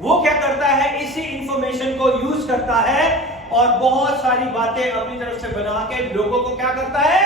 वो क्या करता है? इसी इंफॉर्मेशन को यूज करता है और बहुत सारी बातें अपनी तरफ से बना के लोगों को क्या करता है?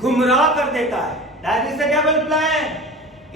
गुमराह कर देता है। That is the devil plan.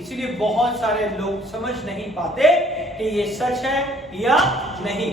इसीलिए बहुत सारे लोग समझ नहीं पाते कि ये सच है या नहीं।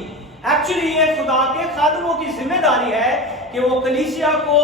एक्चुअली ये खुदा के खादमों की जिम्मेदारी है कि वो कलीसिया को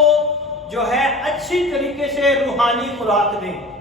जो है अच्छी तरीके से रूहानी खुराक दें।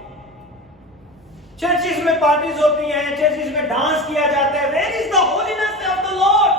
चर्चिस में पार्टीज होती हैं, चर्चिस में डांस किया जाता है। Where is the holiness of the Lord?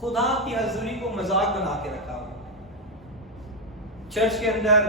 खुदा की हजूरी को मजाक बना के रखा हुआ। चर्च के अंदर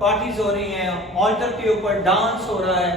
पार्टीज हो रही हैं, ऑल्टर के ऊपर डांस हो रहा है।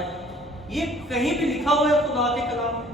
ये कहीं भी लिखा हुआ है खुदा के कलाम में?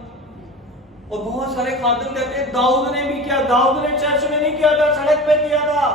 और बहुत सारे खादिम कहते हैं दाऊद ने भी किया। दाऊद ने चर्च में नहीं किया था, सड़क पे किया था।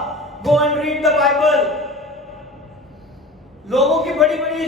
Go and read the Bible. लोगों की बड़ी बड़ी,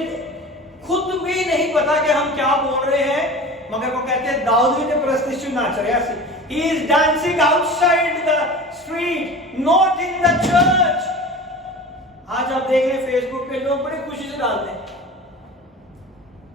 खुद भी नहीं पता कि हम क्या बोल रहे हैं, मगर वो कहते हैं दाऊद ने प्रस्तिष्ठ नाच रहे हैं। He is dancing outside the street, not in the church. आज आप देख रहे हैं फेसबुक पे लोग बड़े खुशी से डालते हैं,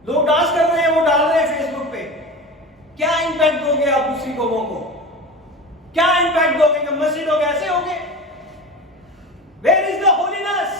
लोग डांस कर रहे हैं, वो डाल रहे हैं फेसबुक पे। क्या इंपैक्ट दोगे आप दूसरी कौमों को? क्या इंपैक्ट दोगे कि मसीह लोग ऐसे होंगे? Where is the holiness?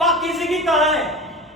पाकीज़गी कहां है?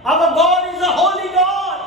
Our God is a holy God.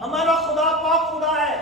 हमारा खुदा पाक खुदा है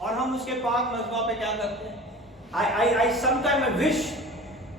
और हम उसके पाक मज़बा पे क्या करते हैं? I sometimes wish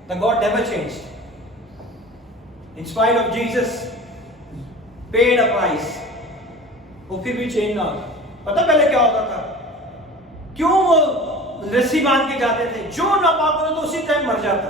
the God never changed. In spite of Jesus paid a price, वो फिर भी चेंज ना होगा। पता पहले क्या होता था? क्यों वो रस्सी बांध के जाते थे? जो नापाक होता तो उसी टाइम मर जाता।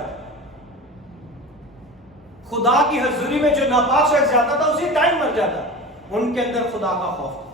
खुदा की हजूरी में जो नापाक शख्स जाता था उसी टाइम मर जाता। उनके अंदर खुदा का खौफ था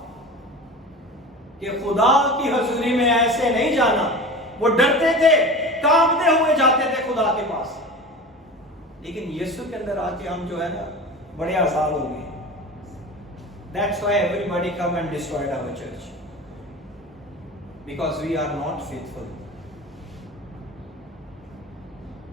कि खुदा की हजूरी में ऐसे नहीं जाना। वो डरते थे, कांपते हुए जाते थे खुदा के पास। लेकिन यीशु के अंदर आके हम जो है ना बड़े आजाद हो गए। That's why everybody come and destroyed our church, because we are not faithful.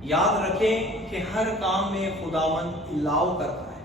याद रखें कि हर काम में खुदावंद इलाव करता है।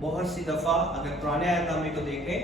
बहुत सी दफा अगर पुराने अहदनामे को देखें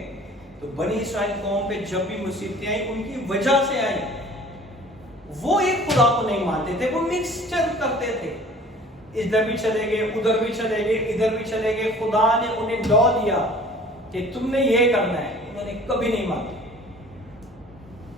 तो बनी इस्राइल कौम पे जब भी मुसीबतें आई उनकी वजह से आई। वो एक खुदा को नहीं मानते थे, वो मिक्सचर करते थे। इधर भी चले गए, उधर भी चले गए, इधर भी चले गए। खुदा ने उन्हें लॉ दिया कि तुमने ये करना है, उन्होंने कभी नहीं माना।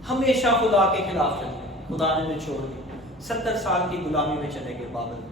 हमेशा खुदा के खिलाफ चलते हैं। खुदा ने निचोड़ दी, 70 साल की गुलामी में चले गए बाबल में।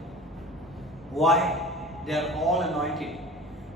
Why? They are all anointed,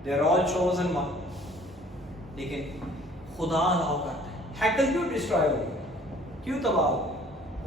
they are all chosen one, लेकिन खुदा अलाउ करता है। हैकल क्यों डिस्ट्रॉय हो गया, क्यों तबाह हो गया?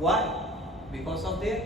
Why? Because of their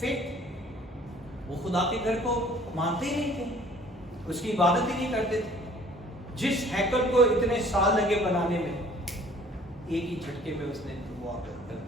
faith. वो खुदा के घर को मानते ही नहीं थे, उसकी इबादत ही नहीं करते थे। जिस हैकल को इतने साल लगे बनाने में, एक ही झटके में उसने वो कर दिया।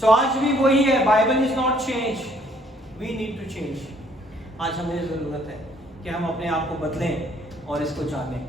सो आज भी वही है, Bible is not change, we need to change. आज हमें जरूरत है कि हम अपने आप को बदलें और इसको जानें।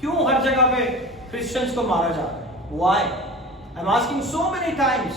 क्यों हर जगह पे क्रिश्चियंस को मारा जा रहा है? Why? I am asking so many times.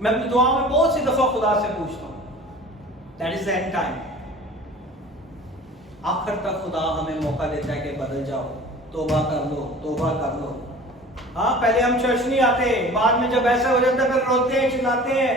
मैं अपनी दुआ में बहुत सी दफा खुदा से पूछता हूं, that is the end time. आखिर तक खुदा हमें मौका देता है कि बदल जाओ, तौबा कर लो, तौबा कर लो। हाँ, पहले हम चर्च नहीं आते, बाद में जब ऐसा हो जाता है फिर रोते हैं, चिल्लाते हैं।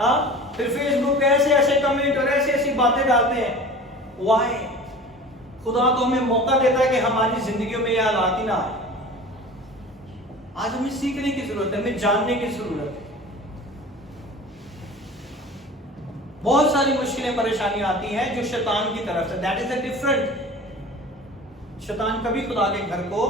हाँ, फिर फेसबुक पे ऐसे ऐसे कमेंट और ऐसी ऐसी बातें डालते हैं। व्हाई? खुदा तो हमें मौका देता है कि हमारी जिंदगियों में यह हालात ही ना आए। आज हमें सीखने की जरूरत है, हमें जानने की जरूरत है। बहुत सारी मुश्किलें परेशानियां आती हैं जो शैतान की तरफ से, दैट इज अ डिफरेंट। शैतान कभी खुदा के घर को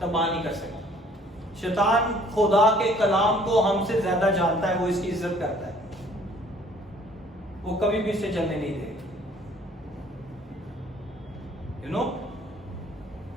तबाह नहीं कर सकता। शैतान खुदा के कलाम को हमसे ज्यादा जानता है, वो इसकी इज्जत करता है, वो कभी भी इसे चलने नहीं देगा। यू नो,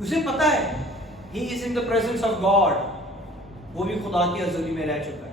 उसे पता है he is in the presence of God, वो भी खुदा की हजूरी में रह चुका है।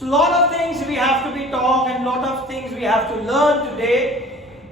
So lot of things we have to be taught and lot of things we have to learn today.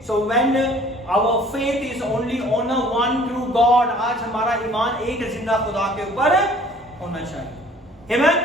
So when our faith is only on a one true God, आज हमारा ईमान एक जिंदा खुदा के ऊपर होना चाहिए। Amen?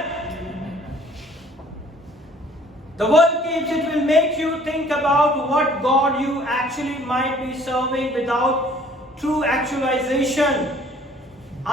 The world keeps, it will make you think about what God you actually might be serving without true actualization.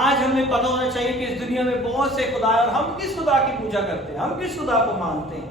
आज हमें पता होना चाहिए कि इस दुनिया में बहुत से खुदा है और हम किस खुदा की पूजा करते हैं, हम किस खुदा को मानते हैं।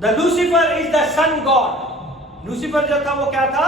The Lucifer is the sun god. Lucifer जो था वो क्या था?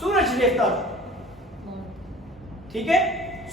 सूरज देवता था। ठीक है,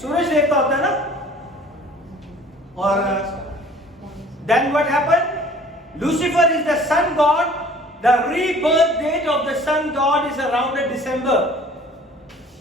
सूरज देवता होता है ना। और then what happened? Lucifer is the sun god. The rebirth date of the sun god is around December।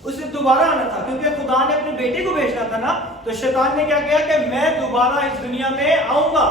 उसे दोबारा आना था, क्योंकि खुदा ने अपने बेटे को भेजना था ना। तो शैतान ने क्या किया कि मैं दोबारा इस दुनिया में आऊंगा।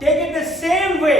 Take it the same way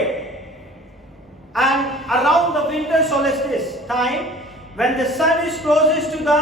and around the winter solstice time when the sun is closest to the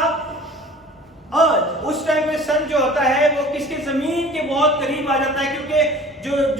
earth, उस टाइम में सन जो होता है वो किसके, जमीन के बहुत करीब आ जाता है। क्योंकि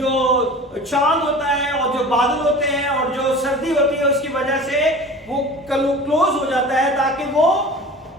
जो चांद होता है और जो बादल होते हैं और जो सर्दी होती है उसकी वजह से वो क्लोज हो जाता है, ताकि वो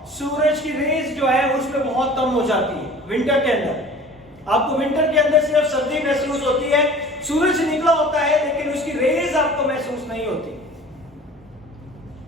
सूरज की रेज जो है उसमें बहुत कम हो जाती है। विंटर के अंदर आपको, विंटर के अंदर सिर्फ सर्दी महसूस होती है, सूरज निकला होता है लेकिन उसकी रेज आपको महसूस नहीं होती।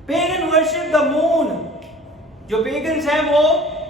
Pagan worship the moon. जो पेगन्स हैं वो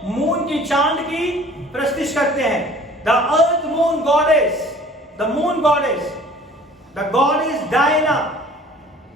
मून की, चांद की प्रस्तिश करते हैं। The earth moon goddess, the moon goddess, the God is Diana.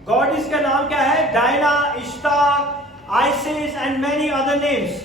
Goddess का नाम क्या है? Diana, इश्तार, ISIS and many other names.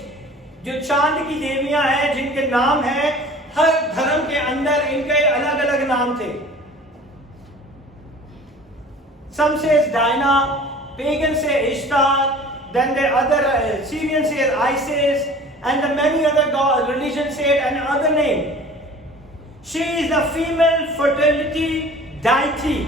जो चांद की देवियां हैं जिनके नाम हैं, हर धर्म के अंदर इनके अलग अलग नाम थे। Some says Diana, pagan say Ishtar, then the other Syrian says Isis, and the many other religions say another name. She is a female fertility deity.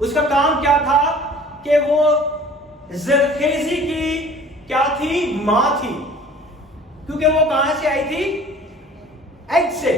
उसका काम क्या था कि वो जरखेजी की क्या थी? मां थी, क्योंकि वो कहां से आई थी? एग से।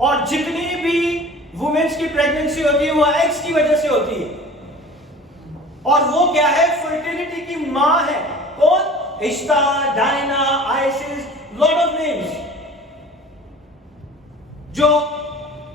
और जितनी भी वुमेन्स की प्रेगनेंसी होती है वो एग्स की वजह से होती है। और वो क्या है? फर्टिलिटी की मां है। कौन? Ishtar, Diana, Isis, lot of names. जो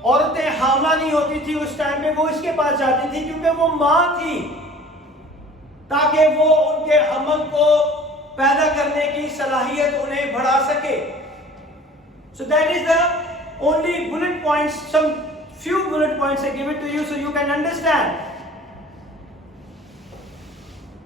औरतें हामला नहीं होती थी उस टाइम में, वो इसके पास जाती थी क्योंकि वो मां थी, ताकि वो उनके हमल को पैदा करने की सलाहियत उन्हें बढ़ा सके। So that is the only bullet points, some few bullet points I give it to you so you can understand.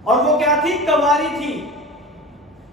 और वो क्या थी? कवारी थी।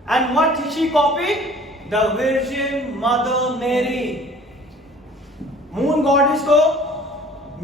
And what she copied? The virgin mother मेरी। मून गॉडेस को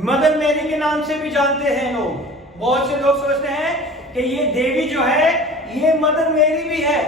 मदर मेरी के नाम से भी जानते हैं लोग। बहुत से लोग सोचते हैं कि ये देवी जो है ये मदर मेरी भी है,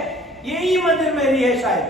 यही मदर मेरी है शायद,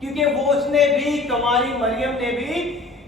क्योंकि वो उसने भी, कुमारी मरियम ने भी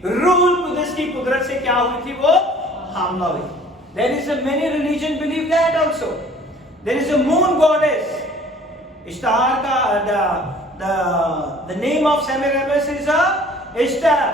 रूल कुदस की कुदरत से क्या हुई थी, वो हमला हुई। There is a many religion believe that also. There is a moon goddess. Ishtar का the name of Semiramis is a Ishtar.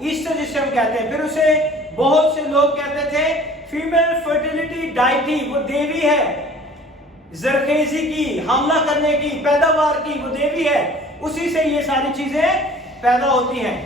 Easter जिसे हम कहते हैं। फिर उसे बहुत से लोग कहते थे फीमेल फर्टिलिटी डाइटी, वो देवी है, जरखेजी की, हमला करने की, पैदावार की वो देवी है, उसी से ये सारी चीजें पैदा होती हैं।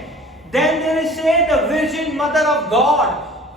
Then there is say the virgin mother of God,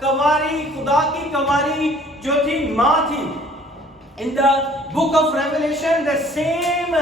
कुमारी, खुदा की कुमारी जो थी, माँ थी। In the book of Revelation, the same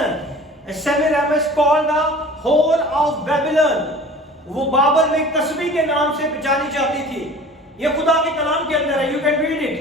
Semiramis called the whore of Babylon. वो बाबल में एक तस्बी के नाम से जानी जाती थी। ये खुदा के कलाम के अंदर है, you can read it.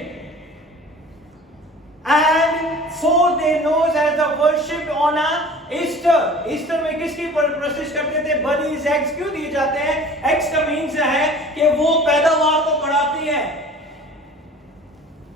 And for they knows as the worship on a Easter. Easter में किसकी प्रशिश करते थे? बनीज एग्स क्यों दिए जाते हैं? एग्स का मीन्स है कि वो पैदावार को बढ़ाती है।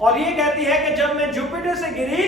और ये कहती है कि जब मैं जुपिटर से गिरी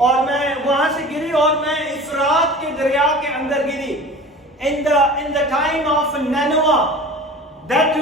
और मैं वहां से गिरी और मैं इफ्रात के दरिया के अंदर गिरी, in the time of Nineveh, that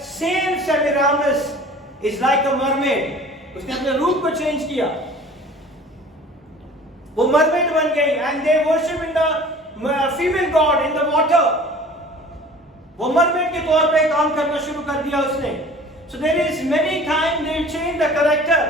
same Semiramis is like a mermaid. उसने अपने रूप को चेंज किया, वो मरमेड बन गई। and they worship in the female god in the water. वो मरमेड के तौर पे काम करना शुरू कर दिया उसने। so there is many time they change the character.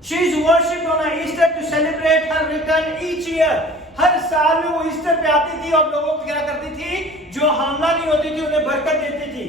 she is worshipped on a Easter to celebrate her return each year. हर साल में वो ईस्टर पे आती थी और लोगों को क्या करती थी, जो हमला नहीं होती थी उन्हें बरकत देती थी।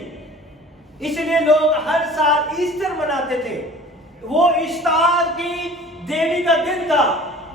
इसलिए लोग हर साल ईस्टर मनाते थे। वो इश्तार की देवी का दिन था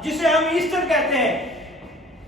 जिसे हम ईस्टर कहते हैं।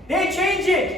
They change it,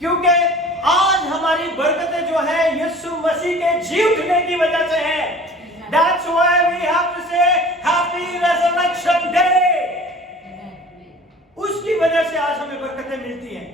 क्योंकि आज हमारी बरकतें जो है यीशु मसीह के जी उठने की वजह से है। That's why we have to say Happy Resurrection Day. उसकी वजह से आज हमें बरकतें मिलती हैं।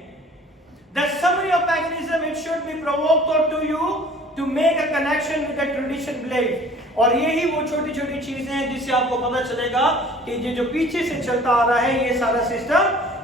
The summary of paganism, it should be provoked to you to make a connection with the tradition belief. और यही वो छोटी छोटी चीजें हैं जिससे आपको पता चलेगा कि ये जो पीछे से चलता आ रहा है ये सारा सिस्टम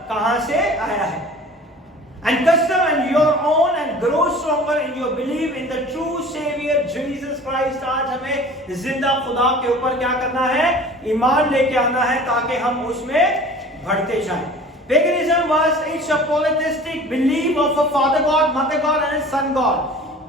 कहां से आया है। And custom and your own and grow stronger in your belief in the true Savior Jesus Christ. आज हमें जिंदा खुदा के ऊपर क्या करना है, ईमान लेके आना है ताकि हम उसमें बढ़ते जाएं। Paganism was it's a polytheistic belief of a father god, mother god and a son god.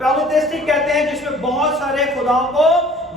Polytheistic कहते हैं जिसमें बहुत सारे खुदाओं को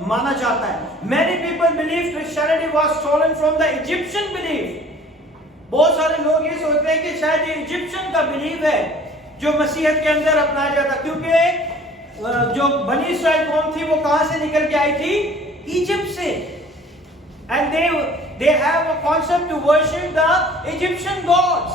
माना जाता है। Many people believe Christianity was stolen from the Egyptian belief. बहुत सारे लोग ये सोचते हैं कि शायद ये इजिप्शियन का बिलीफ है जो मसीहत के अंदर अपनाया जाता, क्योंकि जो बनी इस्राइल कौम थी वो कहां से निकल के आई थी, इजिप्ट से। And they have a concept to worship the Egyptian gods.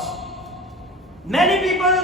Many people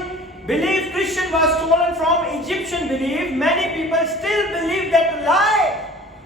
believe Christian was stolen from Egyptian belief. Many people still believe that lie.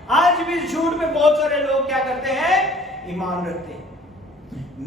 आज भी इस झूठ में बहुत सारे लोग क्या करते हैं, ईमान रखते हैं।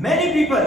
Many people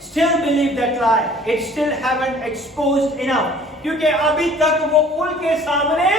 still believe that lie. It still haven't exposed enough. क्योंकि अभी तक वो खुल के सामने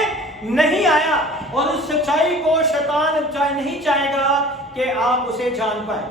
नहीं आया और उस सच्चाई को शैतान नहीं चाहेगा कि आप उसे जान पाए।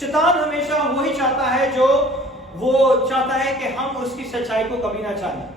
शैतान हमेशा वही चाहता है जो वो चाहता है कि हम उसकी सच्चाई को कभी ना जानें।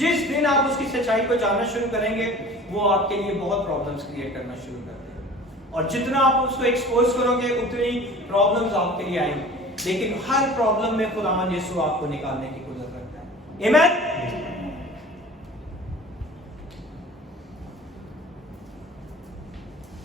जिस दिन आप उसकी सच्चाई को जानना शुरू करेंगे वो आपके लिए बहुत प्रॉब्लम्स क्रिएट करना शुरू करते हैं, और जितना आप उसको एक्सपोज करोगे उतनी प्रॉब्लम्स आपके लिए आएंगी। लेकिन हर प्रॉब्लम में खुदावंद यीशु आपको निकालने की कुदरत रखता है। आमीन।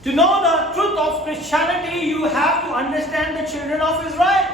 To know the truth of Christianity, you have to understand the children of Israel.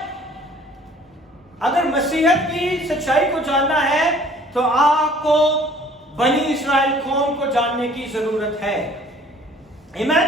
अगर मसीहत की सच्चाई को जानना है तो आपको बनी इस्राएल कौम को जानने की जरूरत है। Amen.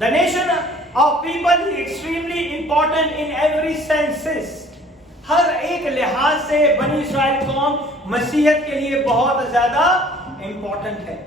The nation of people is extremely important in every senses. हर एक लिहाज से बनी इस्राएल कौम मसीहत के लिए बहुत ज्यादा इंपॉर्टेंट है।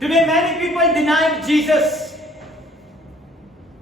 Today many people deny Jesus.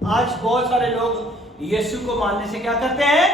आज बहुत सारे लोग यीशु को मानने से क्या करते हैं?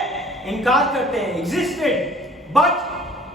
इनकार करते हैं। Existed but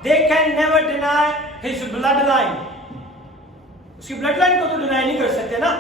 they can never deny his blood line. उसकी ब्लड लाइन को तो डिनाई नहीं कर सकते ना।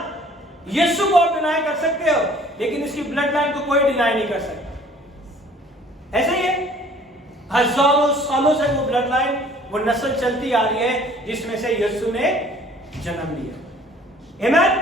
यीशु को आप डिनाई कर सकते हो, लेकिन इसकी ब्लड लाइन को कोई डिनाई नहीं कर सकता। ऐसे ही है, हजारों सालों से वो ब्लड लाइन, वो नस्ल चलती आ रही है जिसमें से यीशु ने जन्म लिया। आमेन।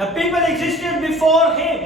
The people existed before him.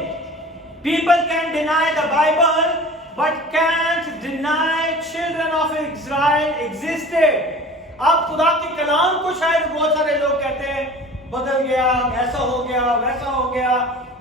People can deny the Bible, but can't deny children of Israel existed. अब खुदा के कलाम को शायद बहुत सारे लोग कहते हैं बदल गया, ऐसा हो गया, वैसा हो गया,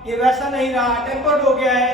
ये वैसा नहीं रहा, टेम्पर्ड हो गया है।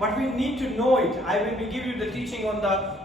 But we need to know it. I will be give you the teaching on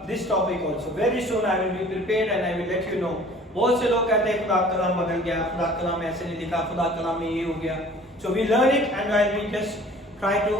this topic also. Very soon I will be prepared and I will let you know. बहुत से लोग कहते हैं खुदा कलाम बदल गया, खुदा कलाम ऐसे नहीं लिखा, खुदा कलाम में ये हो गया। So we learn it and I will just try to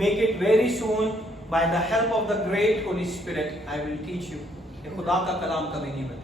make it very soon by the help of the great Holy Spirit. I will teach you. ये खुदा का कलाम कभी नहीं बदला।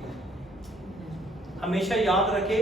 हमेशा याद रखे,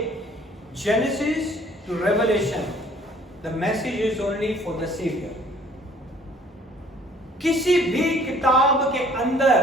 Genesis to Revelation, the message is only for the Savior. किसी भी किताब के अंदर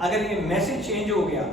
अगर ये मैसेज चेंज हो गया,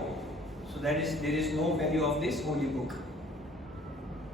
so that is there is no value of this holy book.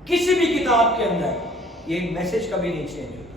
किसी भी किताब के अंदर ये मैसेज कभी नहीं चेंज होता।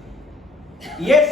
Yes,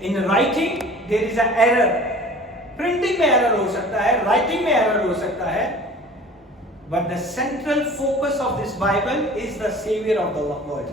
in writing there is an error. Printing में एरर हो सकता है, राइटिंग में एरर हो सकता है, but the central focus of this Bible is the Savior of the world.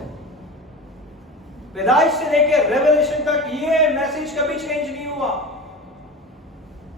पैदाइश से लेकर रेवलेशन तक ये मैसेज कभी चेंज नहीं हुआ,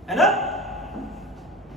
है ना।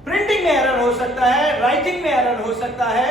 प्रिंटिंग में एरर हो सकता है, राइटिंग में एरर हो सकता है,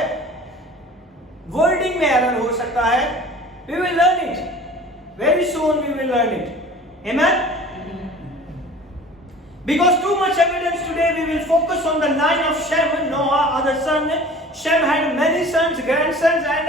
वर्डिंग में एरर हो सकता है। We will learn it very soon. We will learn it. Amen. Because too much evidence today, we will focus on the line of Shem, Noah, other son. Shem had many sons, grandsons, and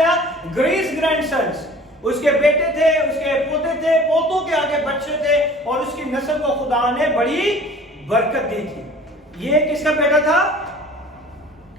great grandsons. उसके बेटे थे, उसके पोते थे, पोतों के आगे बच्चे थे, और उसकी नस्ल को खुदा ने बड़ी बरकत दी थी। ये किसका बेटा था?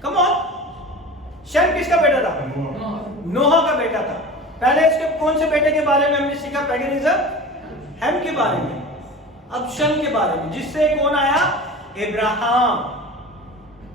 Come on. शेम किसका बेटा था? नोहा का बेटा था। पहले इसके कौन से बेटे के बारे में हमने सीखा? पैगनिज्म, हैम के बारे में। अब शेम के बारे में, जिससे कौन आया? इब्राहिम।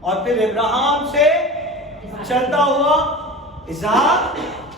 और फिर इब्राहिम से चलता हुआ इसहाक,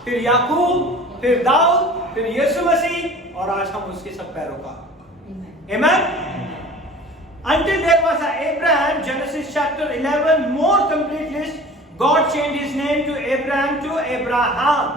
फिर याकूब, फिर दाऊद, फिर यीशु मसीह, और आज हम उसके सब पैरोकार। आमेन। Until there was Abraham, Genesis chapter 11, more complete list, God changed his name to Abraham to Abraham.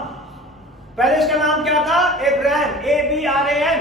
पहले इसका नाम क्या था? Abraham, A-B-R-A-M.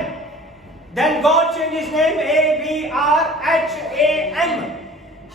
Then God changed his name A-B-R-H-A-M.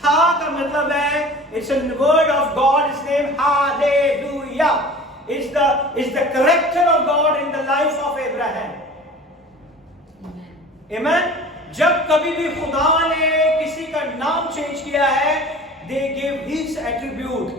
हा का मतलब है, it's a word of God, his name Hallelujah. It's the character of God in the life of Abraham. Amen. जब कभी भी खुदा ने किसी का नाम चेंज किया है, they gave his attribute.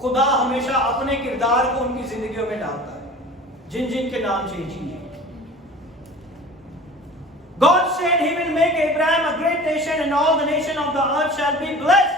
खुदा हमेशा अपने किरदार को उनकी जिंदगियों में डालता है, जिन जिन के नाम चेंज किए। God said he will make Abraham a great nation and all the nation of the earth shall be blessed.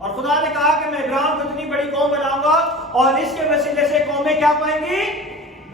और खुदा ने कहा कि मैं इब्राहिम को इतनी बड़ी कौम बनाऊंगा और इसके वसीले से कौमें क्या पाएंगी?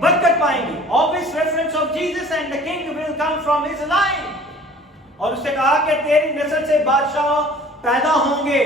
बरकत पाएंगी। Obvious reference of Jesus and the king will come from his line. और उसने कहा कि तेरी नस्ल से बादशाह पैदा होंगे,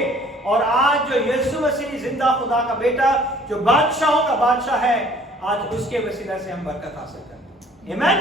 और आज जो यीशु मसीह जिंदा खुदा का बेटा जो बादशाहों का बादशाह है, आज उसके वसीले से हम बरकत हासिल करते हैं। Amen.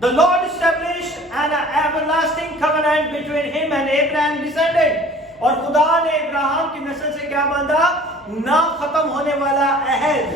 The Lord established an everlasting covenant between him and Abraham descendant. और खुदा ने इब्राहिम की नस्ल से क्या बांधा? ना खत्म होने वाला अहद।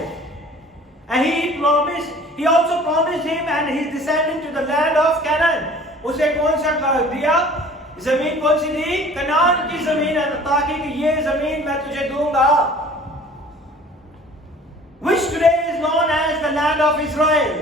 And he also promised him and his descendant to the land of Canaan. उसे कौन सा दिया? जमीन कौन सी दी? कनान की जमीन, ताकि कि ये जमीन मैं तुझे दूंगा। Which today is known as the land of Israel.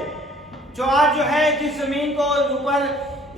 जो आज जो है, जिस जमीन को ऊपर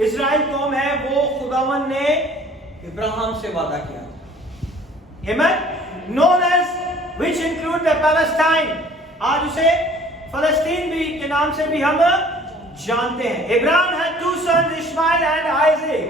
इस्राएल कौम है, वो खुदावन ने इब्राहिम से वादा किया। Amen. Known as which include the Palestine. आज उसे फलस्तीन भी के नाम से भी हम जानते हैं। Abraham had two sons, Ishmael and Isaac.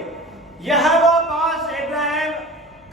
Yahweh passed Abraham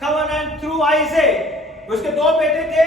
covenant through Isaac. उसके दो बेटे थे,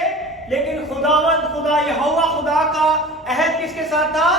लेकिन खुदा यहोवा खुदा का अहद किसके साथ था?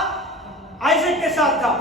आइजक के साथ था।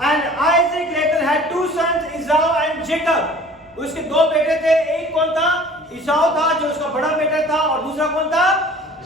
And Isaac later had two sons, Esau and Jacob. उसके दो बेटे थे, एक कौन था? इसाऊ था जो उसका बड़ा बेटा था, और दूसरा कौन था?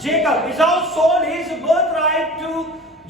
Jacob. इसाऊ sold his birthright to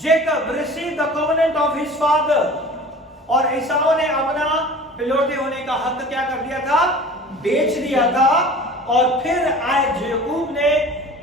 Jacob, received the covenant of his father। और इसाऊ ने अपना पिलोटे होने का हक क्या कर दिया था? बेच दिया था। और फिर आए याकूब ने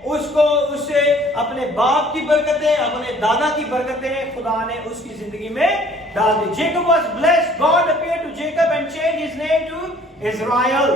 उससे अपने बाप की बरकतें, अपने दादा की बरकतें खुदा ने उसकी जिंदगी में डाल दी। Jacob was blessed. God appeared to Jacob and changed his name to Israel।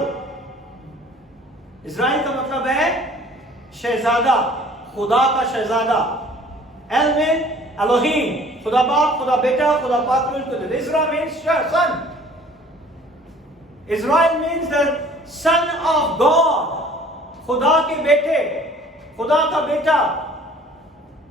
Israel का मतलब है शहजादा, खुदा का शहजादा। एल मीन एलोहीम, खुदा बाप, खुदा बेटा, खुदा पाक रुल कुदरत। इज़रा means son। Israel means the son of God, खुदा के बेटे, खुदा का बेटा।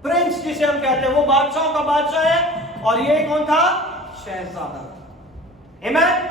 प्रिंस जिसे हम कहते हैं, वो बादशाहों का बादशाह है, और ये कौन था? शहजादा। Amen?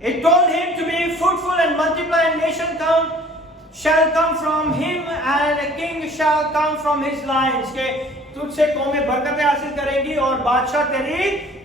It told him to be fruitful and multiply, and nation shall come from him, and a king shall come from his lines। के तुझसे कौमें बरकतें हासिल करेंगी और बादशाह तेरी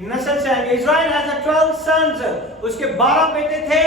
नस्ल से आएंगे। Israel has 12 sons, उसके 12 बेटे थे।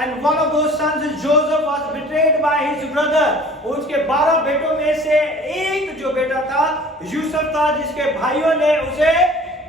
And one of those sons is Joseph, was betrayed by his brother। उसके 12 बेटों में से एक जो बेटा था यूसुफ था, जिसके भाइयों ने उसे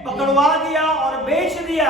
पकड़वा दिया और बेच दिया।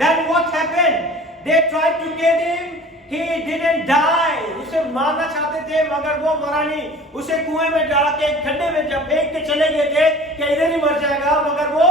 Then what happened? They tried to kill him, he didn't die। उसे मारना चाहते थे मगर वो मरा नहीं। उसे कुएं में डाल के खड्डे में जब फेंक के चले गए थे कि इधर ही मर जाएगा, मगर वो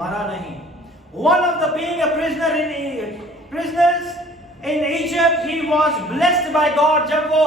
मरा नहीं। One of the being a prisoners in Egypt, he was blessed by God। जब वो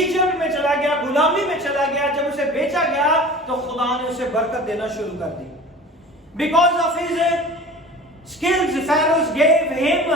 इजिप्ट में चला गया, गुलामी में चला गया, जब उसे बेचा गया तो खुदा ने उसे बरकत देना शुरू कर दी। Because of his skills, Pharaoh gave him,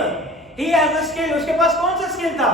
he has a skill। उसके पास कौन सा स्किल था?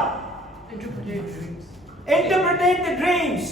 Interpret the dreams।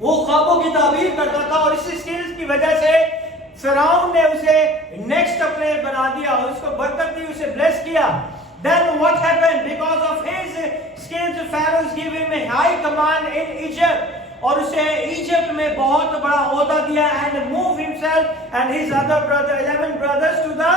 वो ख्वाबों की ताबीर करता था, और इसी स्किल्स की वजह से फिरौन ने उसे नेक्स्ट अपने बना दिया, उसको बरकत दी, उसे ब्लेस किया। Then what happened? Because of his skills, Pharaoh gave him a high command in Egypt। और उसे इजिप्ट में बहुत बड़ा ओहदा दिया। And move himself and his other 11 brothers to the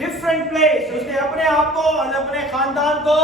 different place। उसने अपने आप को और अपने खानदान को,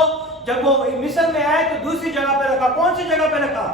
जब वो मिस्र में आए तो दूसरी जगह पे रखा। कौन सी जगह पे रखा?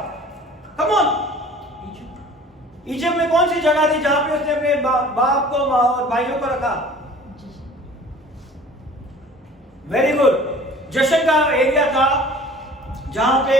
Come on। इजिप्ट में कौन सी जगह थी जहां पे उसने अपने बाप को और भाइयों को रखा? Very good. जशन का एरिया था जहां पे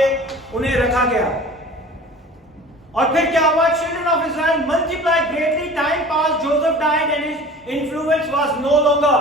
उन्हें रखा गया। और फिर क्या हुआ? Children of Israel multiplied greatly। Time passed, Joseph died and his influence was no longer।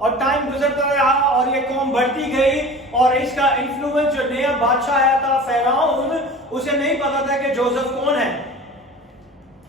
और टाइम गुजरता रहा और ये कौम बढ़ती गई, और इसका इन्फ्लुएंस, जो नया बादशाह आया था फिरौन, उसे नहीं पता था कि जोसेफ कौन है।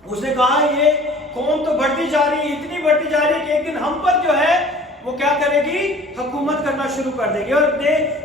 उसने कहा ये कौम तो बढ़ती जा रही है, इतनी बढ़ती जा रही है कि एक दिन हम पर जो है वो क्या करेगी? हुकूमत करना शुरू कर देगी। और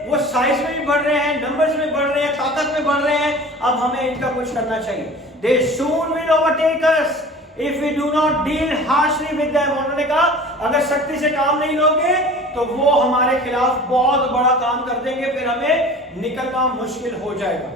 वो साइज में भी बढ़ रहे हैं, नंबर्स में बढ़ रहे हैं, ताकत में बढ़ रहे हैं। अब हमें इनका कुछ करना चाहिए। They soon will overtake us if we do not deal harshly with them। उन्होंने कहा अगर सख्ती से काम नहीं लोगे तो वो हमारे खिलाफ बहुत बड़ा काम कर देंगे, फिर हमें निकलना मुश्किल हो जाएगा।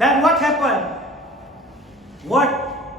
Then what happened? What?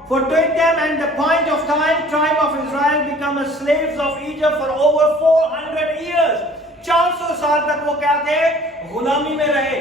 For to them and the point of time, tribe of Israel become as slaves of Egypt for over 400 years। 400 साल तक वो क्या थे? गुलामी में रहे।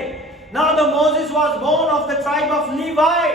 Now the Moses was born of the tribe of Levi।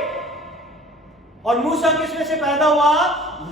और मूसा किसमें से पैदा हुआ?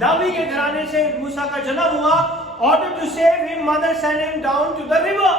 लावी के घराने से मूसा का जन्म हुआ। Order to save him, mother sent him down to the river।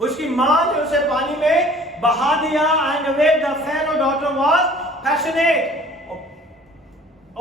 उसकी मां ने उसे पानी में बहा दिया। And where the Pharaoh daughter was passionate।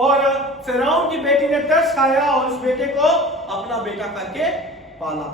और फिरौन की बेटी ने तरस खाया और उस बेटे को अपना बेटा करके पाला।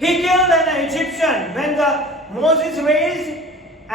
He killed an Egyptian when the Moses raised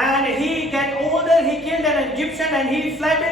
and he got older. He killed an Egyptian and he fled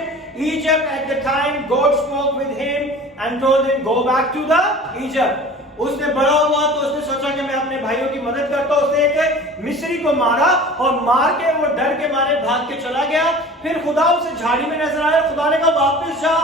Egypt at the time God spoke with him and told him go back to the Egypt। उसने बड़ा हुआ तो उसने सोचा कि मैं अपने भाइयों की मदद करता हूं। उसने एक मिस्री को मारा और मार के वो डर के मारे भाग के चला गया। फिर खुदा उसे झाड़ी में नजर आया। खुदा ने कहा वापस जा।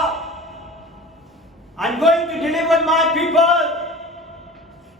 I'm going to deliver my people।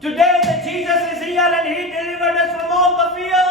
Today that Jesus is here and he delivered us from all the fear।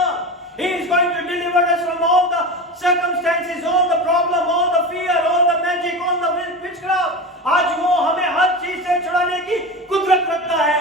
He is going to deliver us from all the circumstances, all the problem, all the fear, all the magic, all the witchcraft. आज वो हमें हर चीज से छुड़ाने की कुदरत रखता है,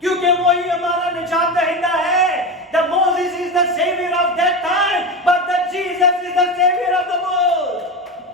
क्योंकि वो ही हमारा निजात दहिंदा है. The Moses is the savior of that time, but the Jesus is the savior of the world.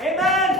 Amen.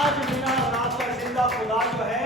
आज मेरा रात का जिंदा खुदा जो है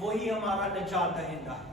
वही हमारा निजात दहिंदा है,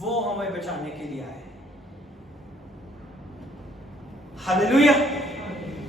वो हमें बचाने के लिए आए. हालेलुया.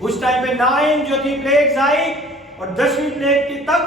उस टाइम पे 9 जो थी प्लेग्स आई और 10वीं प्लेग की तक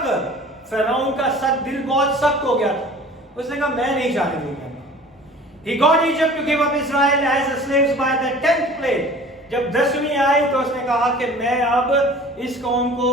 फिरौन का दिल बहुत सख्त हो गया था. उसने कहा मैं नहीं जाने दूंगा. He got Egypt to give up Israel as a slaves by the 10th plague. जब 10वीं आई तो उसने कहा कि मैं अब इस कौम को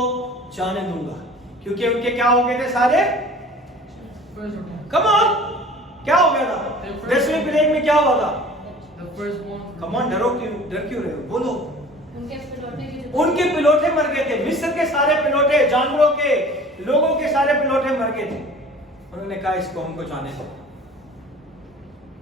जाने दूंगा, क्योंकि उनके क्या हो गए थे सारे. Come on, क्या हो गया था 10वीं प्लेग में? क्या हुआ था? Come on, डर क्यों रहे हो? बोलो. उनके पिलोटे मर गए थे. मिस्र के सारे पिलोटे, जानवरों के, लोगों के सारे पिलोटे मर गए थे. उन्होंने कहा इस कौम को जाने दो.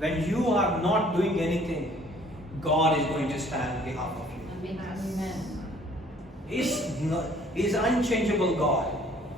When you are not doing anything, God is going to stand on behalf of you. He is unchangeable God.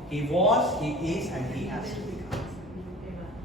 He was, He is, and He has to become.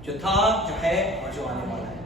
जो था, जो है और जो आने वाला है.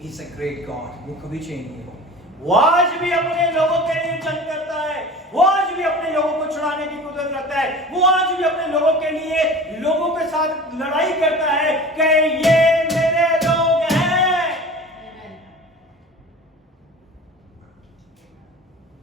He is a great God. वो कभी चेंज नहीं होगा. वो आज भी अपने लोगों के लिए जंग करता है. वो आज भी अपने लोगों को छुड़ाने की कुदरत रखता है. वो आज भी अपने लोगों के लिए लोगों के साथ लड़ाई करता है कि ये मेरे लोग हैं,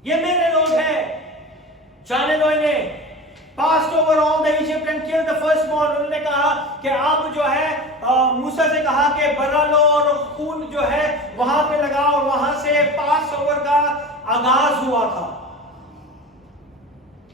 ये मेरे लोग हैं, जाने दो इन्हें. Passed over all the Egypt and killed the firstborn. उन्होंने कहा कि अब जो है मूसा से कहा कि बर्रा लो और खून जो है वहां पे लगाओ, और वहां से पास ओवर का आगाज हुआ था,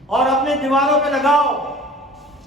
और अपने दीवारों पे लगाओ.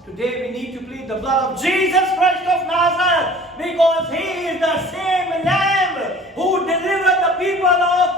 Today we need to plead the blood of Jesus Christ of Nazareth, because He is the same Lamb who delivered the people of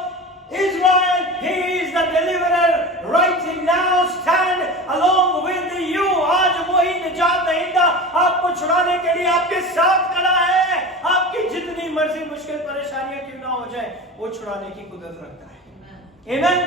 Israel. He is the deliverer. Right now stand along with you. आज वही निजात दहिंदा आपको छुड़ाने के लिए आपके साथ खड़ा है. आपकी जितनी मर्जी मुश्किल परेशानियां क्यों ना हो जाए, वो छुड़ाने की कुदरत रखता है. Amen.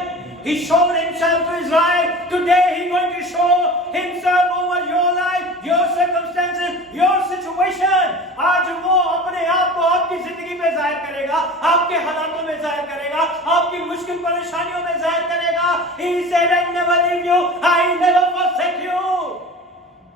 He showed Himself to Israel. Today He is going to show Himself over your life, your circumstances, your situation. आज वो अपने आप को आपकी जिंदगी में जाहिर करेगा, आपके हालातों में जाहिर करेगा, आपकी मुश्किल परेशानियों में जाहिर करेगा. He said, I never leave you, I never forsake you.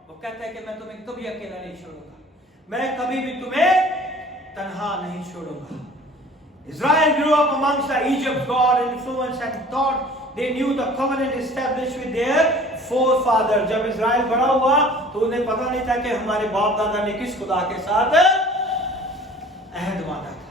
वो कहता है कि मैं तुम्हें कभी अकेला नहीं छोड़ूंगा, मैं कभी भी तुम्हें तन्हा नहीं छोड़ूंगा. Israel grew up amongst the Egypt God influence and thought they knew the covenant established with their forefathers. जब इज़राइल बड़ा हुआ तो उन्हें पता नहीं था कि हमारे बाप दादा ने किस खुदा के साथ अहद बांधा था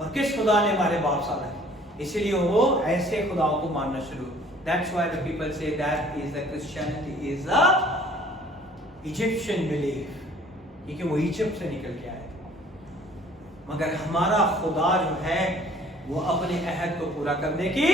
और किस खुदा ने हमारे बाप सादा की. इसलिए वो ऐसे खुदाओं को मानना शुरू. That's why the people say that is the Christianity is a Egyptian belief, क्योंकि वो इजिप्ट से निकल के आए. मगर हमारा खुदा जो है वो अपने अहद को पूरा करने की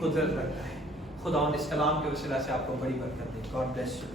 कुदरत रखता है. खुदा इस कलाम के वसीला से आपको बड़ी बरकत दे. God bless you.